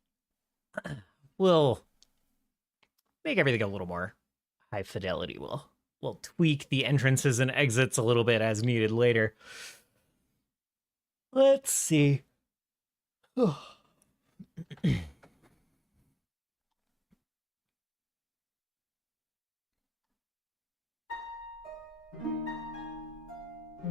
we'll make everything a little more high fidelity. We'll tweak the entrances and exits a little bit as needed later. Let's see.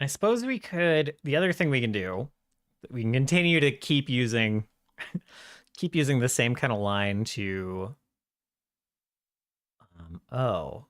I suppose we could. The other thing we can do, we can continue to keep using the same kind of line to. Oh,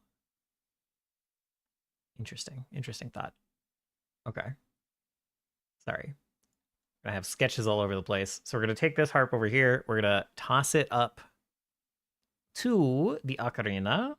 interesting thought. Okay, sorry. I have sketches all over the place. So we're gonna take this harp over here. We're gonna toss it up to the ocarina,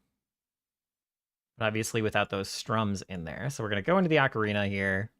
but obviously without those strums in there. So we're gonna go into the ocarina here.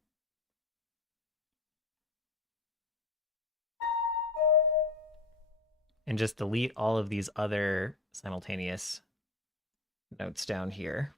And just delete all of these other simultaneous notes down here.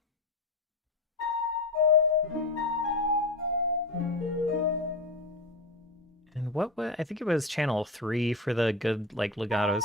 And what was, I think it was channel 3 for the good, like, legatos.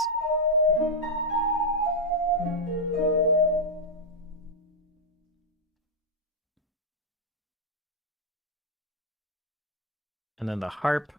And then the harp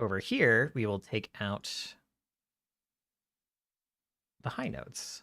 over here, we will take out the high notes.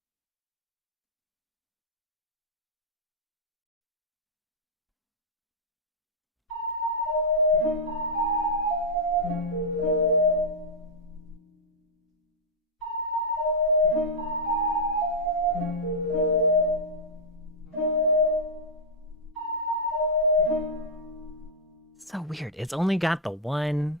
So weird. It's only got the one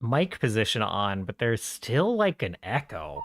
mic position on, but there's still like an echo.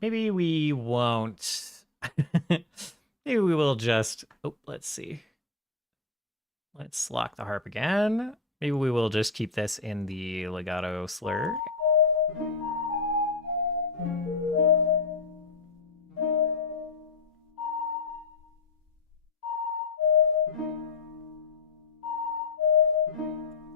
Maybe we won't. Maybe we will just. Oh, let's see. Let's lock the harp again. Maybe we will just keep this in the legato slur.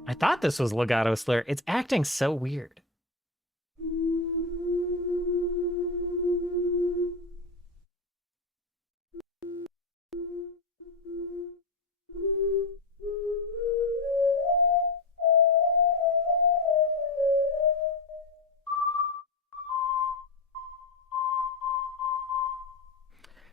I thought this was legato slur. It's acting so weird.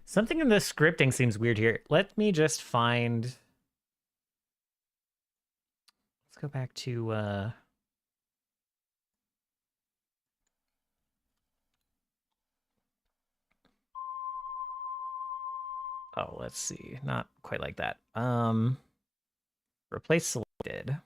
Something in the scripting seems weird here. Let me just find. Let's go back to. Oh, let's see. Not quite like that. Replace selected.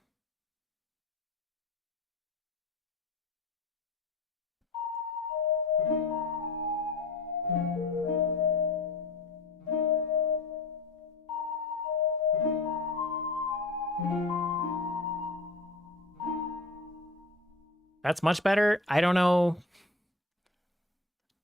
That's much better. I don't know.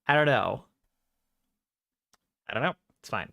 I don't know. I don't know. It's fine.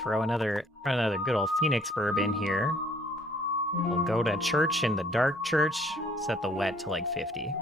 throw another good old Phoenix burb in here. We'll go to church in the dark church. Set the wet to like 50.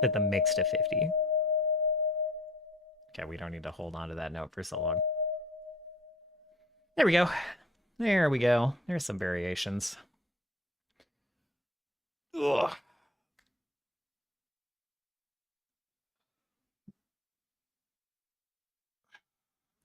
Set the mix to 50. Okay, we don't need to hold on to that note for so long. There we go. There we go. There's some variations. Ugh.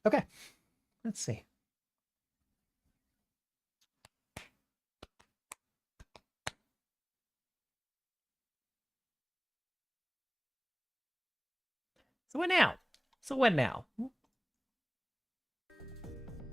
Okay, let's see. So what now? So what now?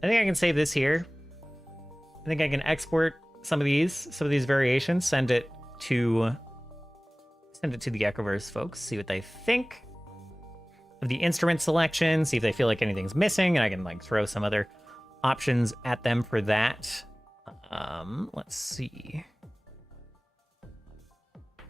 I think I can save this here. I think I can export some of these variations, send it to the Echoverse folks, see what they think of the instrument selection, see if they feel like anything's missing, and I can like throw some other options at them for that. Let's see.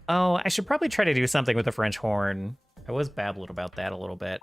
Oh, I should probably try to do something with the French horn. I was babbling about that a little bit.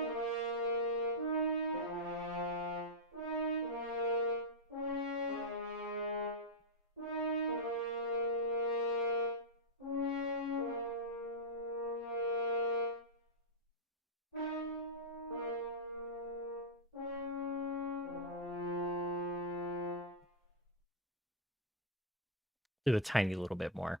Do a tiny little bit more.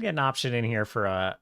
Get an option in here for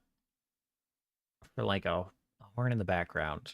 like a horn in the background.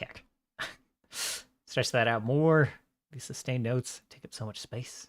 Heck. Stretch that out more. These sustained notes take up so much space.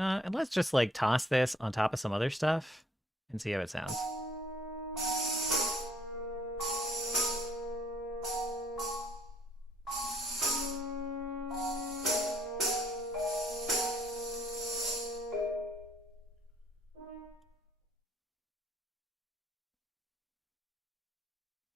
And let's just like toss this on top of some other stuff and see how it sounds.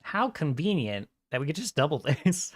How convenient that we could just double this.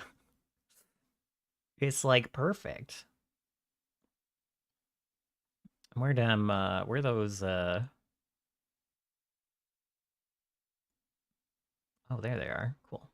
It's like perfect. Where them where those oh, there they are. Cool.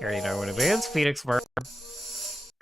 You already know what it is. Phoenix Verb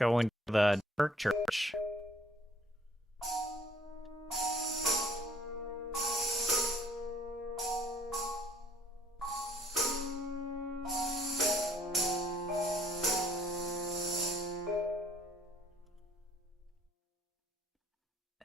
going to the Dark Church.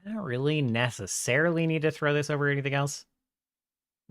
I don't really necessarily need to throw this over anything else.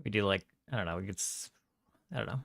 We do like, I don't know, it's, I don't know.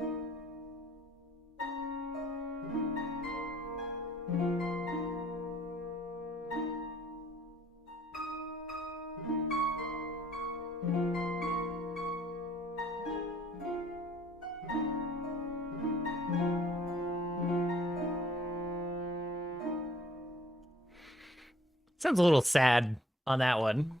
Sounds a little sad on that one.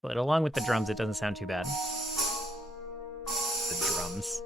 But along with the drums, it doesn't sound too bad. The drums.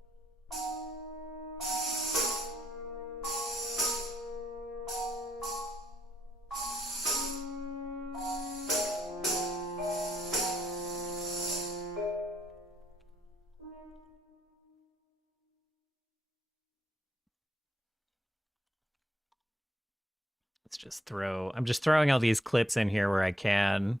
I'm just throwing all these clips in here where I can.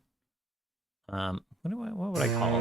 What would I call?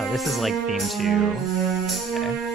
Oh, this is like theme 2. Okay.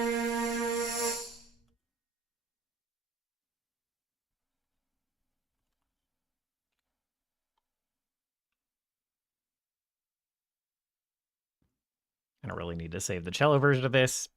I don't really need to save the cello version of this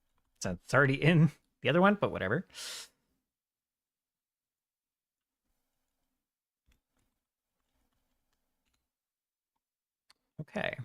since it's already in the other one, but whatever. Okay.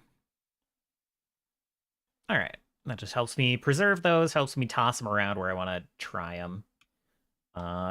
All right. That just helps me preserve those, helps me toss them around where I want to try them.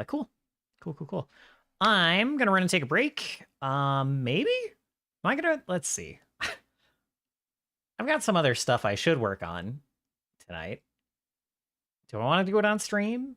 Cool. Cool. I'm going to run and take a break. Maybe? Am I going to... Let's see. I've got some other stuff I should work on tonight. Do I want to do it on stream?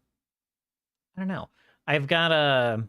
I don't know. I've got a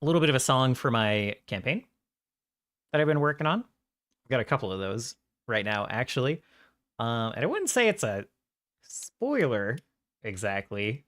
little bit of a song for my campaign that I've been working on. I've got a couple of those right now, actually. And I wouldn't say it's a spoiler exactly.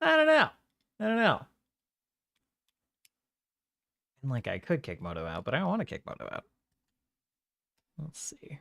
I don't know. And like I could kick Moto out, but I don't want to kick Moto out. Let's see.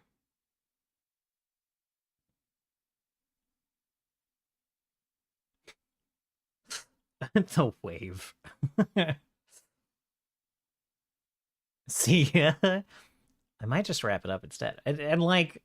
It's a wave. See, I might just wrap it up instead. And like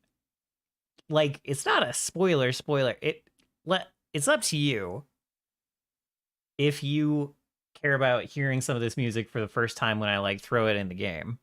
it's not a spoiler. It's up to you if you care about hearing some of this music for the first time when I like throw it in the game.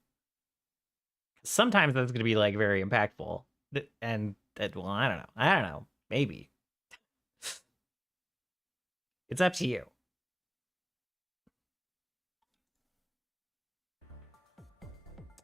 Sometimes that's going to be like very impactful, and well, I don't know, maybe. It's up to you.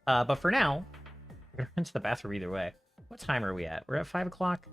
But for now, I'm gonna run to the bathroom either way. What time are we at? We're at 5 o'clock.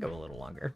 Go a little longer.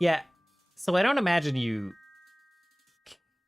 Yeah. So I don't imagine you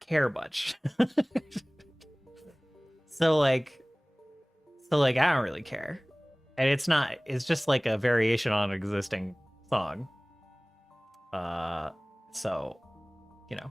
care much. so like I don't really care. And it's just like a variation on an existing song. So, you know.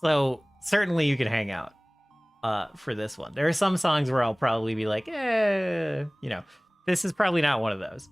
So certainly you can hang out for this one. There are some songs where I'll probably be like, this is probably not one of those.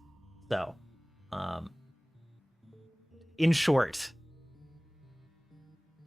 So, in short,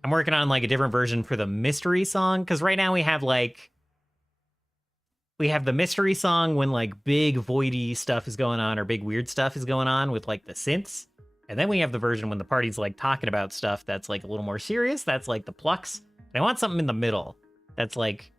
I'm working on like a different version for the mystery song, because right now we have the mystery song when like big voidy stuff is going on or big weird stuff is going on with like the synths. And then we have the version when the party's like talking about stuff that's like a little more serious. That's like the plucks. And I want something in the middle. That's like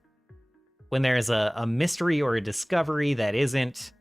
when there's a mystery or a discovery that isn't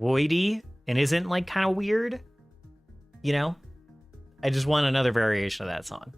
voidy and isn't like kind of weird. You know? I just want another variation of that song.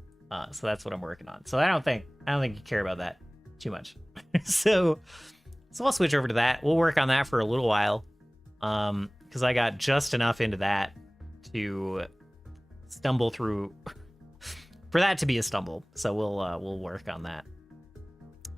So that's what I'm working on. So I don't think you care about that too much. So I'll switch over to that. We'll work on that for a little while. Because I got just enough into that to stumble through for that to be a stumble. So we'll work on that.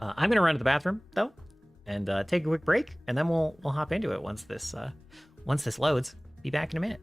I'm gonna run to the bathroom though, and take a quick break, and then we'll hop into it once this loads. Be back in a minute.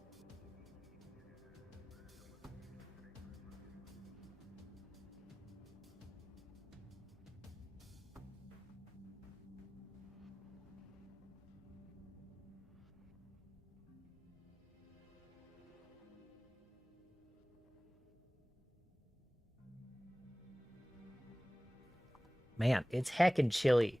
Man, it's heckin' chilly.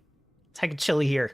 It's heckin' chilly here.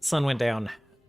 Sun went down,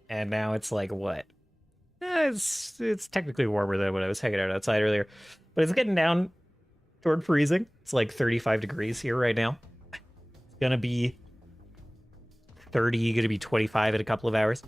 and now it's like what? It's technically warmer than when I was hanging out outside earlier, but it's getting down toward freezing. It's like 35 degrees here right now. It's gonna be 30, gonna be 25 in a couple of hours.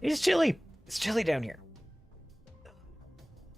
It's chilly. It's chilly down here.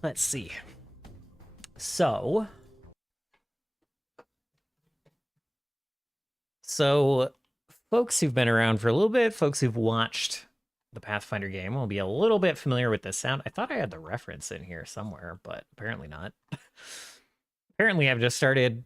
Let's see. So folks who've been around for a little bit, folks who've watched the Pathfinder game will be a little bit familiar with this sound. I thought I had the reference in here somewhere, but apparently not. Apparently I've just started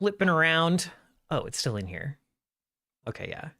flipping around. Oh, it's still in here. Okay, yeah.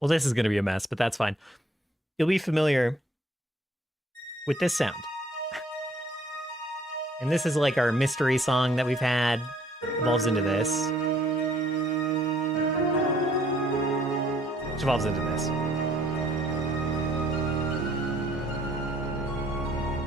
Well, this is going to be a mess, but that's fine. You'll be familiar with this sound. And this is like our mystery song that we've had. Evolves into this. Which evolves into this.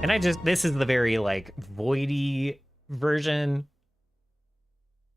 And this is the very like voidy version.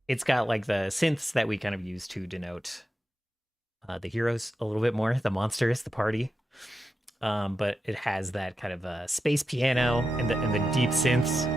It's got like the synths that we kind of use to denote the heroes a little bit more, the monsters, the party. But it has that kind of space piano and the deep synths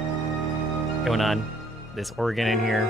going on. This organ in here.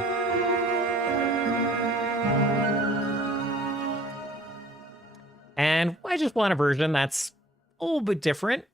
And I just want a version that's a little bit different.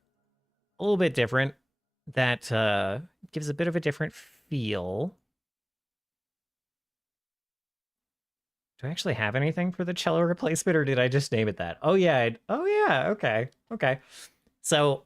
That gives a bit of a different feel. Do I actually have anything for the cello replacement, or did I just name it that? Oh yeah, okay. So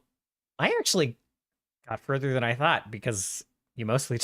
I actually got further than I thought, because I'm mostly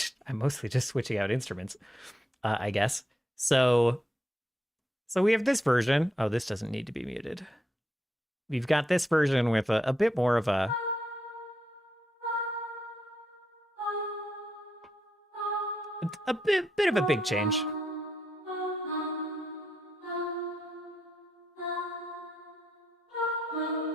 just switching out instruments, I guess. So we have this version. Oh, this doesn't need to be muted. We've got this version with a bit more of a bit of a big change.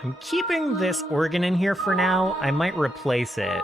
I'm keeping this organ in here for now. I might replace it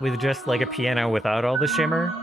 with just like a piano without all the shimmer.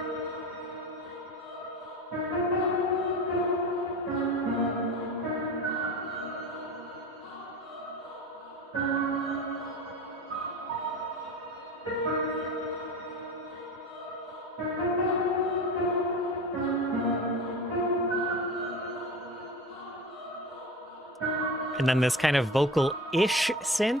And then this kind of vocal-ish synth,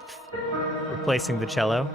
replacing the cello.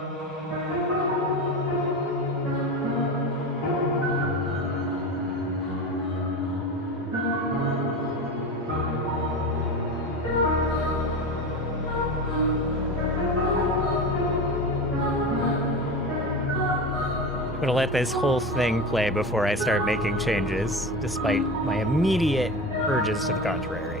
I'm gonna let this whole thing play before I start making changes, despite my immediate urges to the contrary.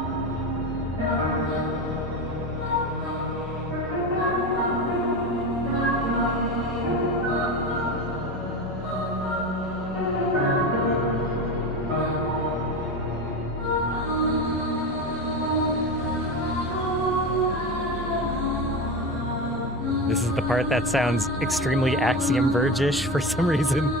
This is the part that sounds extremely Axiom Verge-ish for some reason.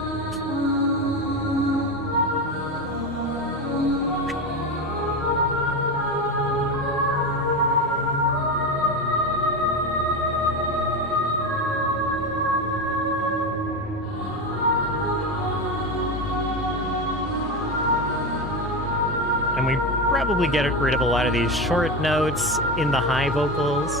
And we probably get rid of a lot of these short notes in the high vocals.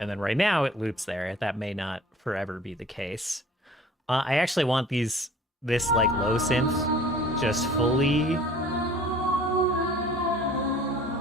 And then right now it loops there. That may not forever be the case. I actually want this like low synth just fully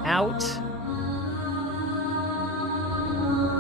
out.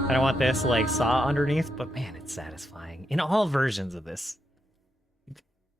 I don't want this like saw underneath, but man, it's satisfying in all versions of this.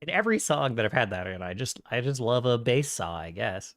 In every song that I've had that in, I just love a bass saw, I guess.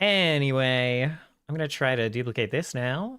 Anyway, I'm gonna try to duplicate this now,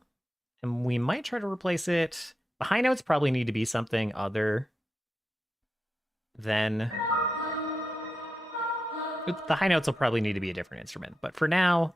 and we might try to replace it. The high notes probably need to be something other than the high notes will probably need to be a different instrument. But for now,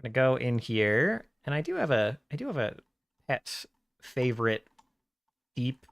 I'm gonna go in here, and I do have a pet favorite deep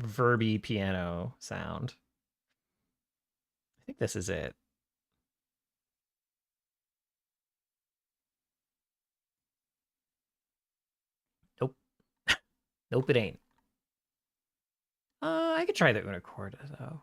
verby piano sound. I think this is it. Nope. Nope, it ain't. I could try the una chord though.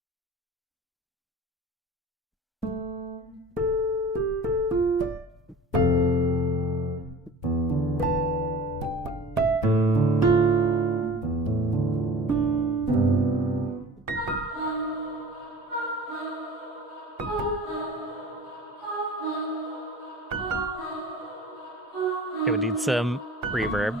It would need some reverb.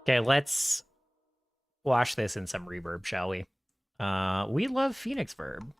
Okay, let's wash this in some reverb, shall we? We love Phoenix Verb.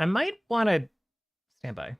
I might want to stand by.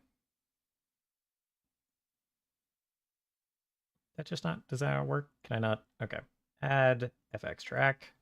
That just not, does that work? Can I not? Okay. Add FX track.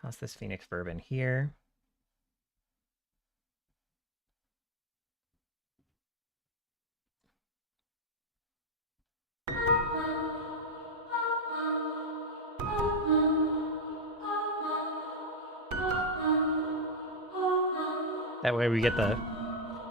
Toss this Phoenix Verb in here. That way we get the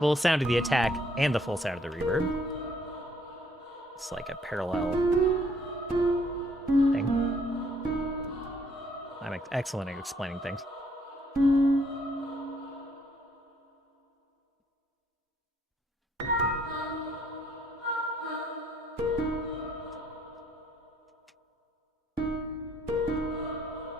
full sound of the attack and the full sound of the reverb. It's like a parallel thing. I'm excellent at explaining things.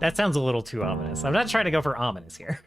That sounds a little too ominous. I'm not trying to go for ominous here.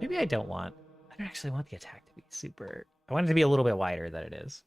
Maybe I don't actually want the attack to be super. I want it to be a little bit wider than it is.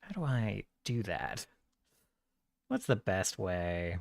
How do I do that? What's the best way?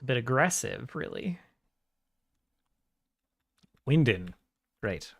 A bit aggressive, really. Winden. Great.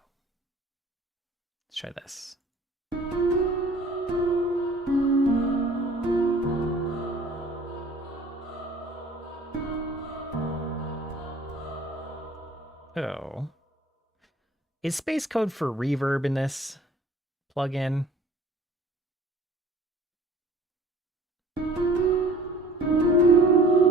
Let's try this. Oh. Is space code for reverb in this plugin?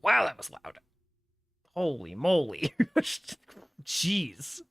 Wow, that was loud. Holy moly. Jeez.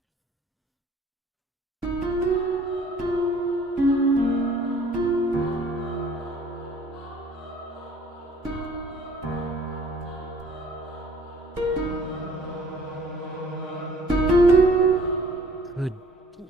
Good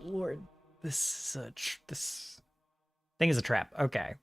Lord. This thing is a trap. Okay.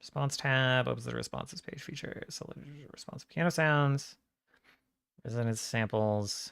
Response tab opens the responses page feature. Select responsive piano sounds, resonance samples,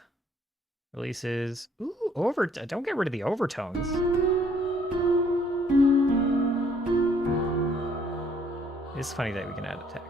releases. Ooh, don't get rid of the overtones. It's funny that we can add attack.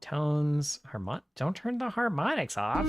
Tones, don't turn the harmonics off.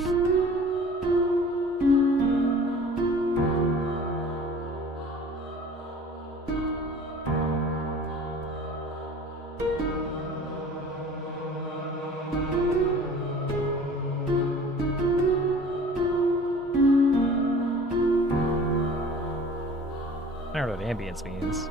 I don't know what ambience means.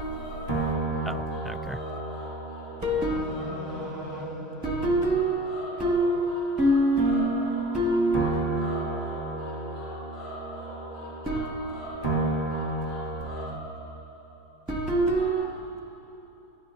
Oh, I don't care.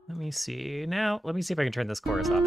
Let me see. Now, let me see if I can turn this chorus up.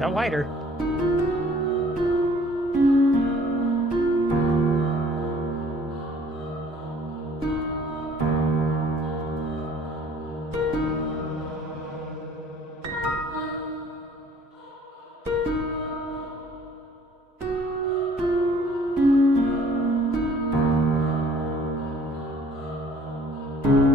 Got wider.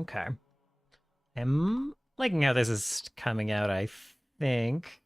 Okay. I'm liking how this is coming out, I think.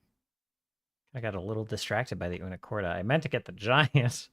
I got a little distracted by the Unicorda. I meant to get the giant.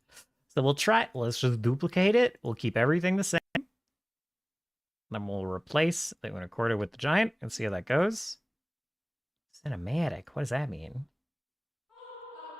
So we'll try. Let's just duplicate it. We'll keep everything the same. Then we'll replace the Unicorda with the giant and see how that goes. Cinematic. What does that mean?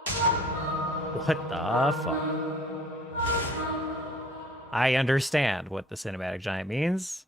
What the fuck? I understand what the cinematic giant means.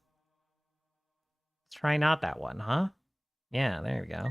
Let's try not that one, huh? Yeah, there we go.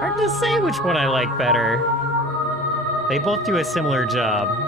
Hard to say which one I like better. They both do a similar job.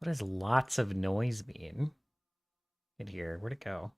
What does lots of noise mean? In here, where'd it go?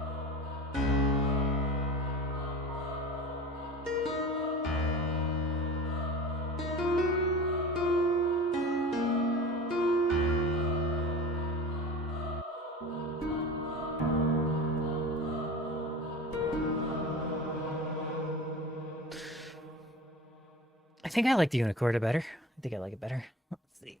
I think I like the Unicorda better. I think I like it better. Let's see.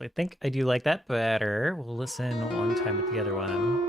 I think I do like that better. We'll listen one time with the other one.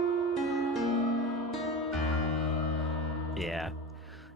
Yeah.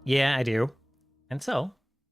Yeah, I do. And so,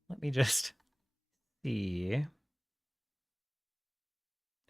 let me just see if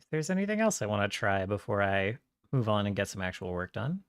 there's anything else I want to try before I move on and get some actual work done.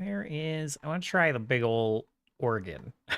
I want to try the big old organ. I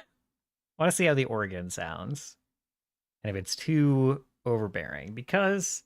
want to see how the organ sounds. And if it's too overbearing, because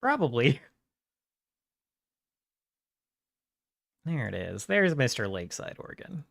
probably. There it is. There's Mr. Lakeside Organ.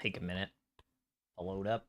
Take a minute to load up.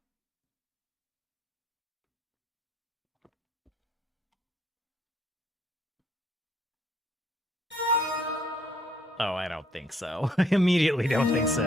Oh, I don't think so. I immediately don't think so.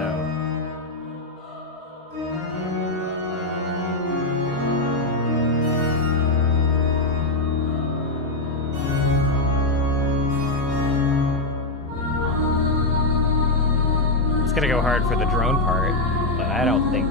It's gonna go hard for the drone part, but I don't think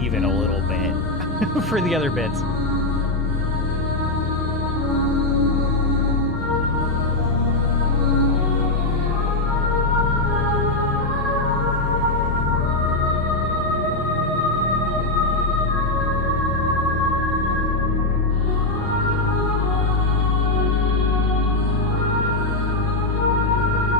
even a little bit for the other bits.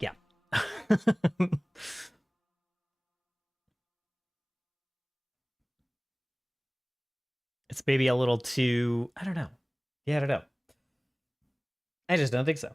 Yeah. It's maybe a little too, I don't know. Yeah, I don't know. I just don't think so.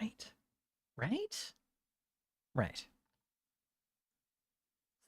Right. Right? Right.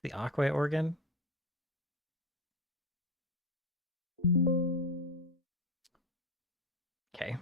The Aqua organ. Okay.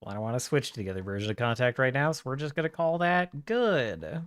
Well, I don't want to switch to the other version of Contact right now, so we're just going to call that good.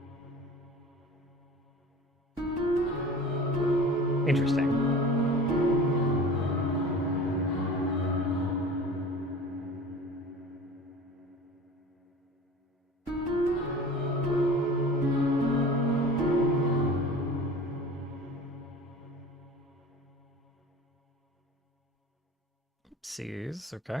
Whoopsies. Okay.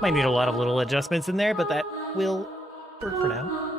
Might need a lot of little adjustments in there, but that will work for now.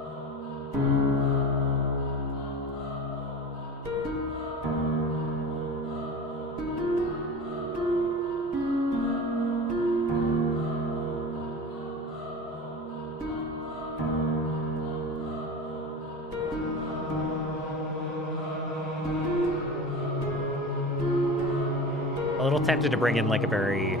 A little tempted to bring in like a very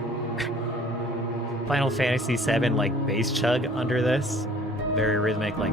Final Fantasy VII like bass chug under this, very rhythmic, like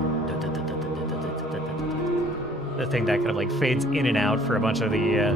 the thing that kind of like fades in and out for a bunch of the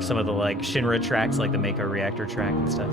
some of the like Shinra tracks, like the Mako Reactor track and stuff.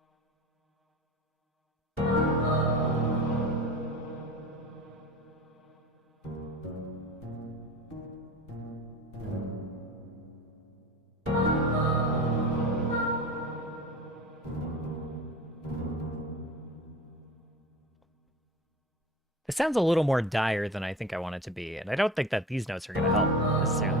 It sounds a little more dire than I think I want it to be, and I don't think that these notes are going to help necessarily.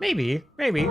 Maybe, maybe.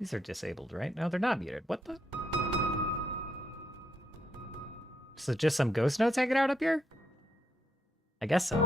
These are disabled, right? No, they're not muted. What the? So just some ghost notes hanging out up here? I guess so.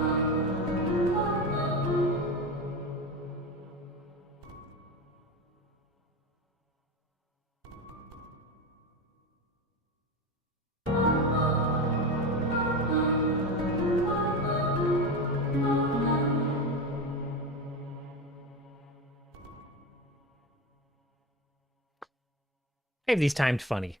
I have these timed funny.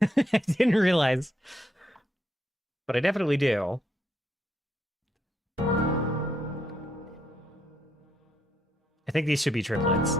I didn't realize. But I definitely do. I think these should be triplets.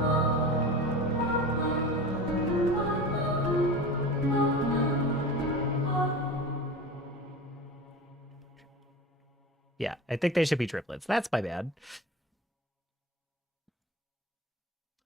Yeah, I think they should be triplets. That's my bad.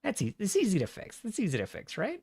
It's easy to fix. It's easy to fix, right?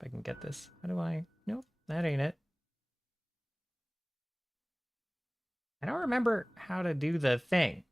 If I can get this. How do I? Nope, that ain't it. I don't remember how to do the thing.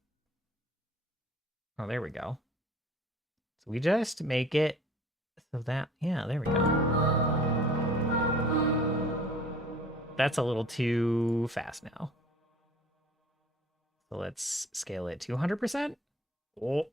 Oh, there we go. So we just make it so that, yeah, there we go. That's a little too fast now. So let's scale it to 100%. Oh.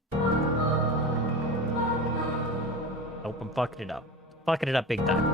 Nope, I'm fucking it up. Fucking it up big time.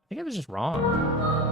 I think I was just wrong.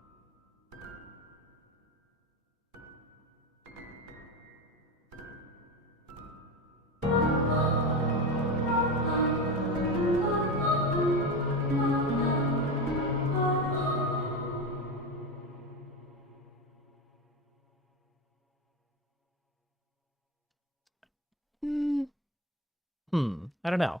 I don't know.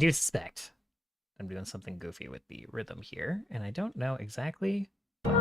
do suspect I'm doing something goofy with the rhythm here, and I don't know exactly what.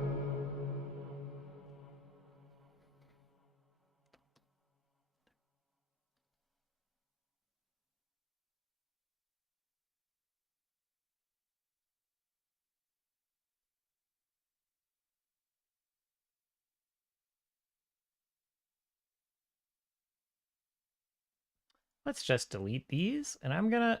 Let's just delete these, and I'm gonna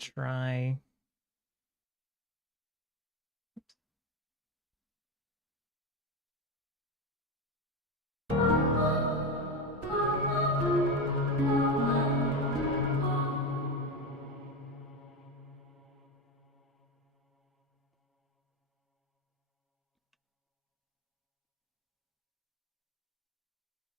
try.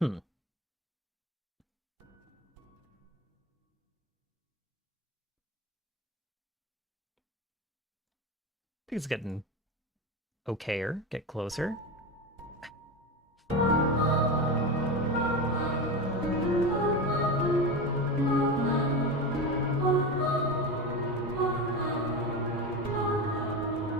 Hmm. I think it's getting okayer, get closer.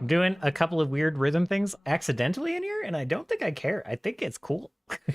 I'm doing a couple of weird rhythm things accidentally in here, and I don't think I care. I think it's cool.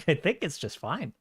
I think it's just fine.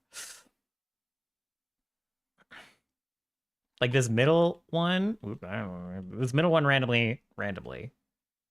Like this middle one, randomly,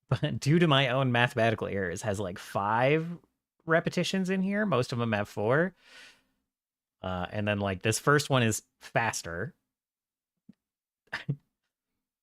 but due to my own mathematical errors, has like 5 repetitions in here. Most of them have 4. And then like this first one is faster.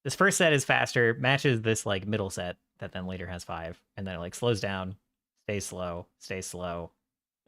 This first set is faster, matches this like middle set that then later has 5, and then it like slows down, stays slow, stays slow.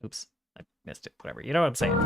Oops, I missed it. Whatever. You know what I'm saying?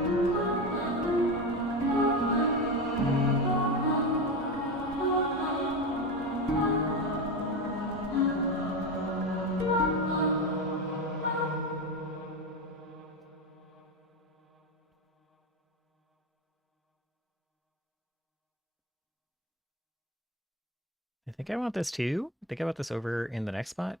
I think I want this too. I think I want this over in the next spot.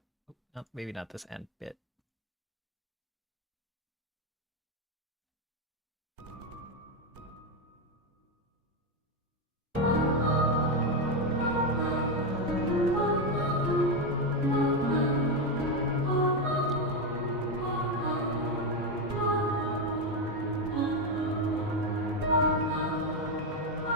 Maybe not this end bit.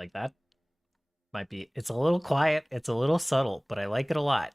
like that. Might be, it's a little quiet, it's a little subtle, but I like it a lot.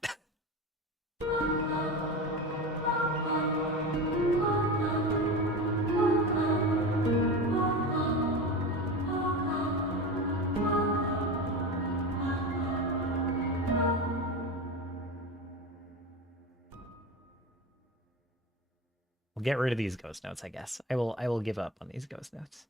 We'll get rid of these ghost notes, I guess. I will give up on these ghost notes.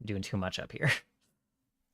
I'm doing too much up here.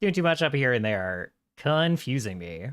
Doing too much up here, and they are confusing me.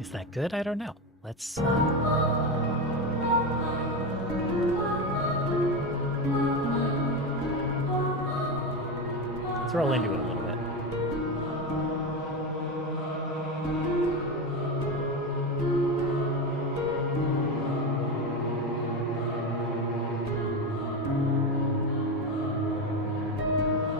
Is that good? I don't know. Let's roll into it a little bit.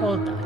Hold on.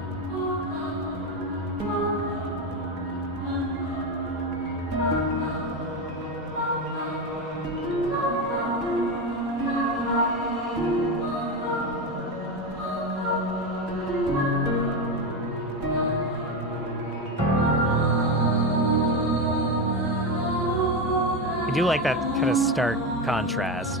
I do like that kind of stark contrast.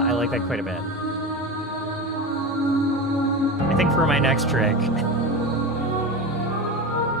I like that quite a bit. I think for my next trick,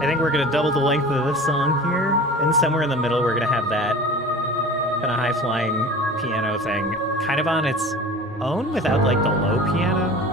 I think we're gonna double the length of this song here, and somewhere in the middle we're gonna have that kind of high-flying piano thing kind of on its own without like the low piano.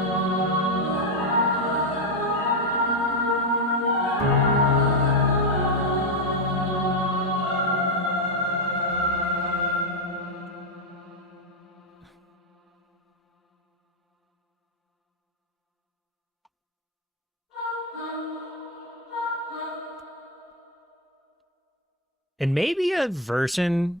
And maybe a version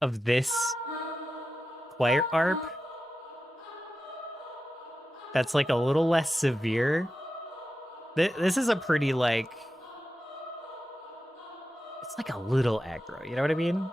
of this choir arp that's like a little less severe. This is a pretty like, it's like a little aggro, you know what I mean?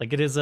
Like it is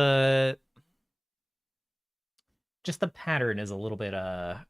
just the pattern is a little bit I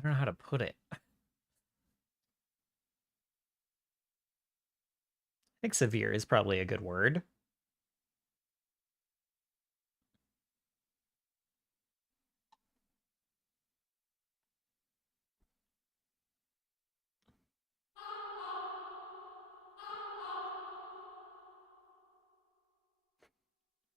don't know how to put it. I think severe is probably a good word.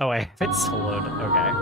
Oh, I have it slowed. Okay.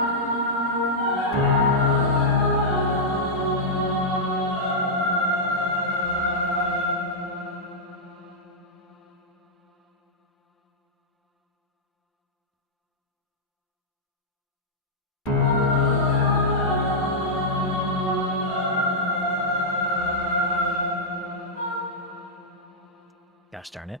Gosh darn it.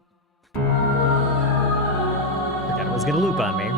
Forgot it was gonna loop on me.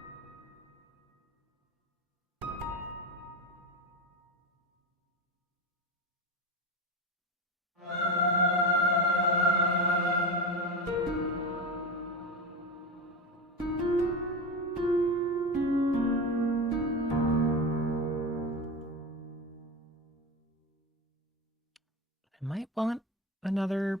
I might want another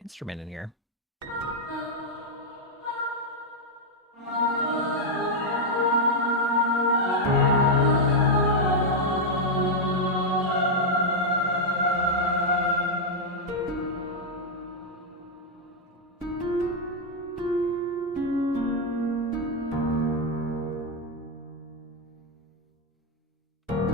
instrument in here.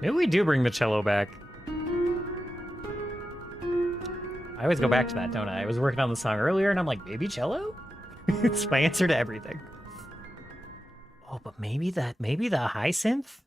Maybe we do bring the cello back. I always go back to that, don't I? I was working on the song earlier, and I'm like, maybe cello? It's my answer to everything. Oh, but maybe the high synth?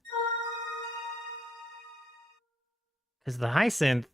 Because the high synth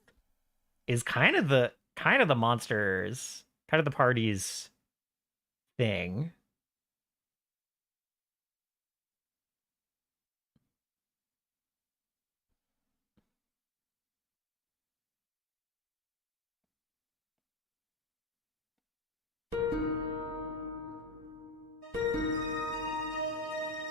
is kind of the monsters, kind of the party's thing.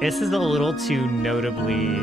This is a little too notably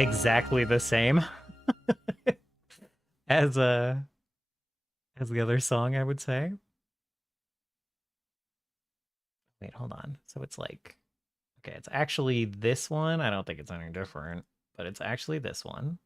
exactly the same as the other song, I would say. Wait, hold on. So it's like, okay, it's actually this one. I don't think it's anything different, but it's actually this one.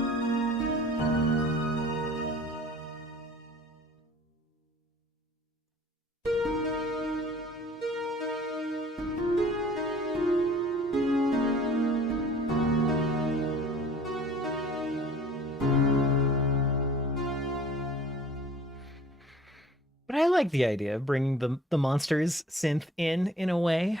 But I like the idea of bringing the monsters synth in a way.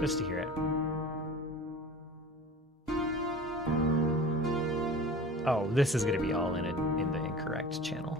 just to hear it. Oh, this is going to be all in the incorrect channel.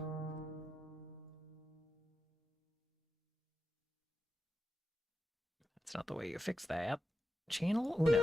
That's not the way you fix that. Channel Uno.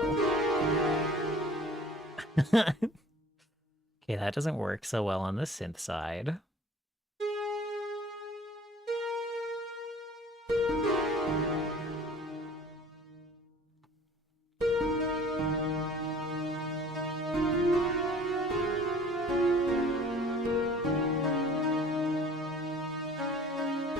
Okay, that doesn't work so well on the synth side.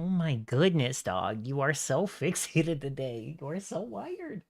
Oh my goodness, dog. You are so fixated today. You are so wired.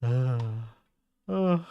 Oh,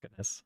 goodness.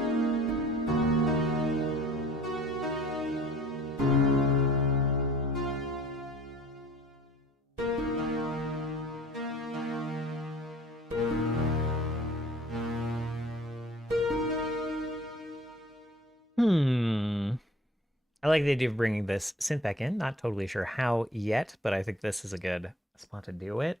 I like the idea of bringing this synth back in. Not totally sure how yet, but I think this is a good spot to do it.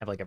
Have like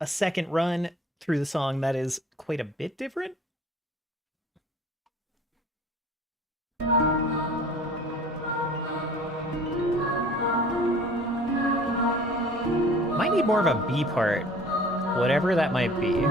a second run through the song that is quite a bit different. Might need more of a B part, whatever that might be.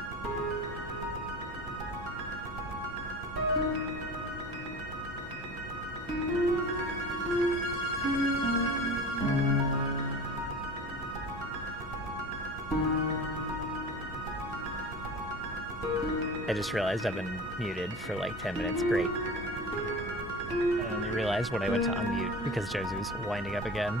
I just realized I've been muted for like 10 minutes. Great. I only realized when I went to unmute because Josu's winding up again.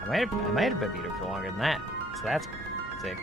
I might have been muted for longer than that. So that's sick.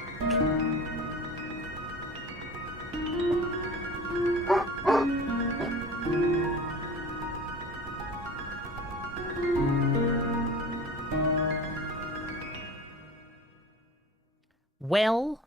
Well,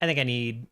I think I need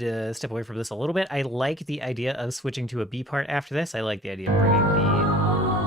to step away from this a little bit. I like the idea of switching to a B part after this. I like the idea of bringing the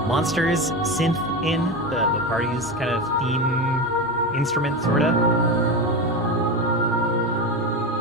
monsters synth in, the party's kind of theme instrument, sort of.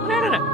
I don't know.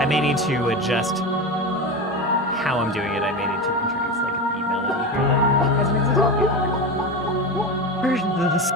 I may need to adjust how I'm doing it. I may need to introduce like a beat melody here that has an existing version of this.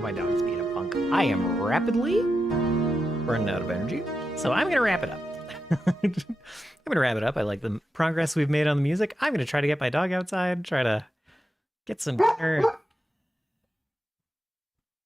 My dog's being a punk. I am rapidly running out of energy, so I'm gonna wrap it up. I like the progress we've made on the music. I'm gonna try to get my dog outside, try to get some dinner.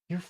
You're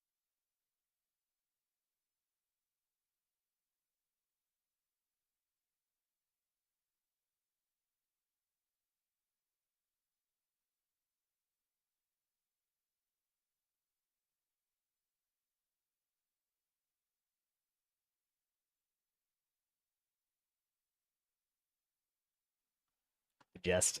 just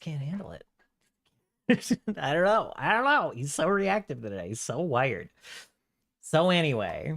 can't handle it. I don't know. He's so reactive today. He's so wired. So anyway,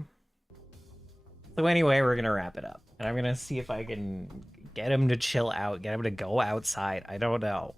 we're gonna wrap it up, and I'm gonna see if I can get him to chill out, get him to go outside. I don't know.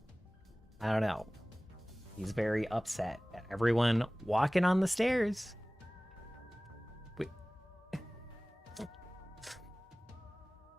He's very upset at everyone walking on the stairs.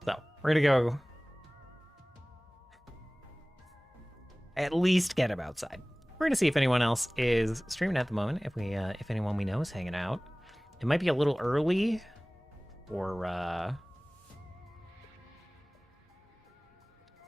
So we're gonna go at least get him outside. We're gonna see if anyone else is streaming at the moment. If anyone we know is hanging out. It might be a little early for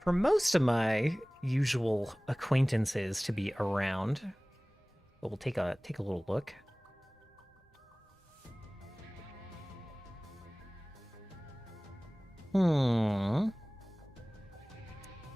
most of my usual acquaintances to be around. But we'll take a little look.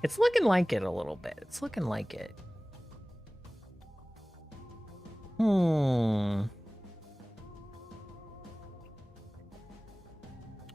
It's looking like it a little bit. It's looking like it. Oh,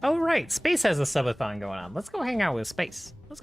right. Space has a subathon going on. Let's go hang out with Space. I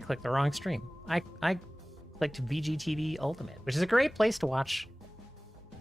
clicked the wrong stream. I clicked VGTV Ultimate, which is a great place to watch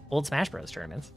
old Smash Bros. Tournaments.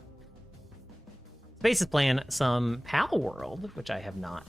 Space is playing some Pal World, which I have not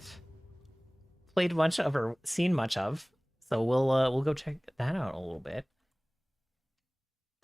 played much of or seen much of. So we'll go check that out a little bit.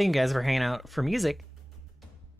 Thank you guys for hanging out for music.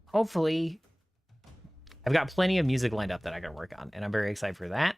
Hopefully, I've got plenty of music lined up that I gotta work on, and I'm very excited for that.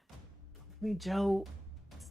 Hopefully Joe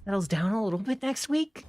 settles down a little bit next week.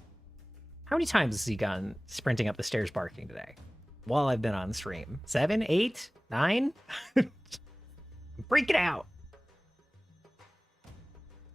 How many times has he gone sprinting up the stairs barking today while I've been on stream? 7, 8, 9? Freak it out.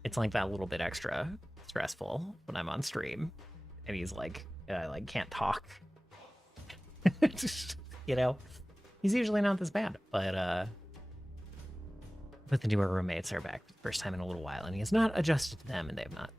It's like that little bit extra stressful when I'm on stream and he's like, I like can't talk. You know, he's usually not this bad, but the newer roommates are back for the first time in a little while and he has not adjusted to them and they have not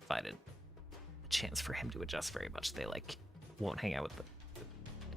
provided a chance for him to adjust very much. They like won't hang out with them.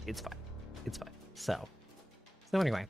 It's fine. It's fine. So anyway,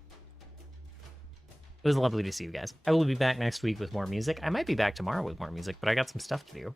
it was lovely to see you guys. I will be back next week with more music. I might be back tomorrow with more music, but I got some stuff to do.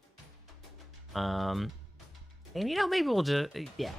And you know, maybe we'll just, yeah.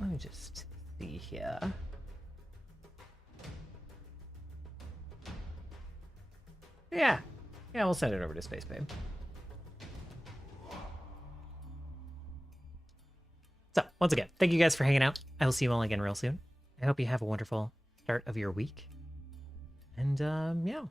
Let me just see here. Yeah, we'll send it over to Space Babe. So, once again, thank you guys for hanging out. I will see you all again real soon. I hope you have a wonderful start of your week. And, yeah.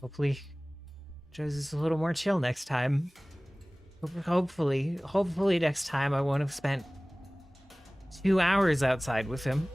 Hopefully, Joe's is a little more chill next time. Hopefully next time I won't have spent 2 hours outside with him.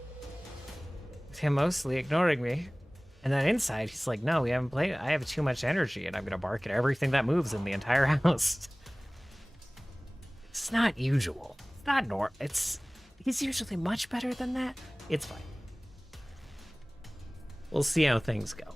With him mostly ignoring me. And then inside, he's like, no, we haven't played. I have too much energy, and I'm going to bark at everything that moves in the entire house. It's not usual. It's not normal. He's usually much better than that. It's fine. We'll see how things go.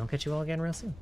I'll catch you all again real soon.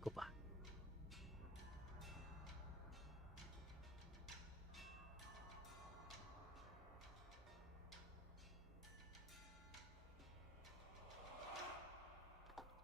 Goodbye.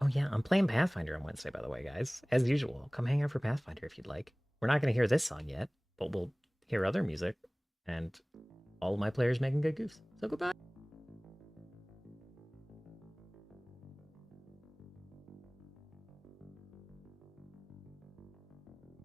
Oh yeah, I'm playing Pathfinder on Wednesday, by the way, guys. As usual, come hang out for Pathfinder if you'd like. We're not going to hear this song yet, but we'll hear other music, and all of my players making good goofs. So goodbye.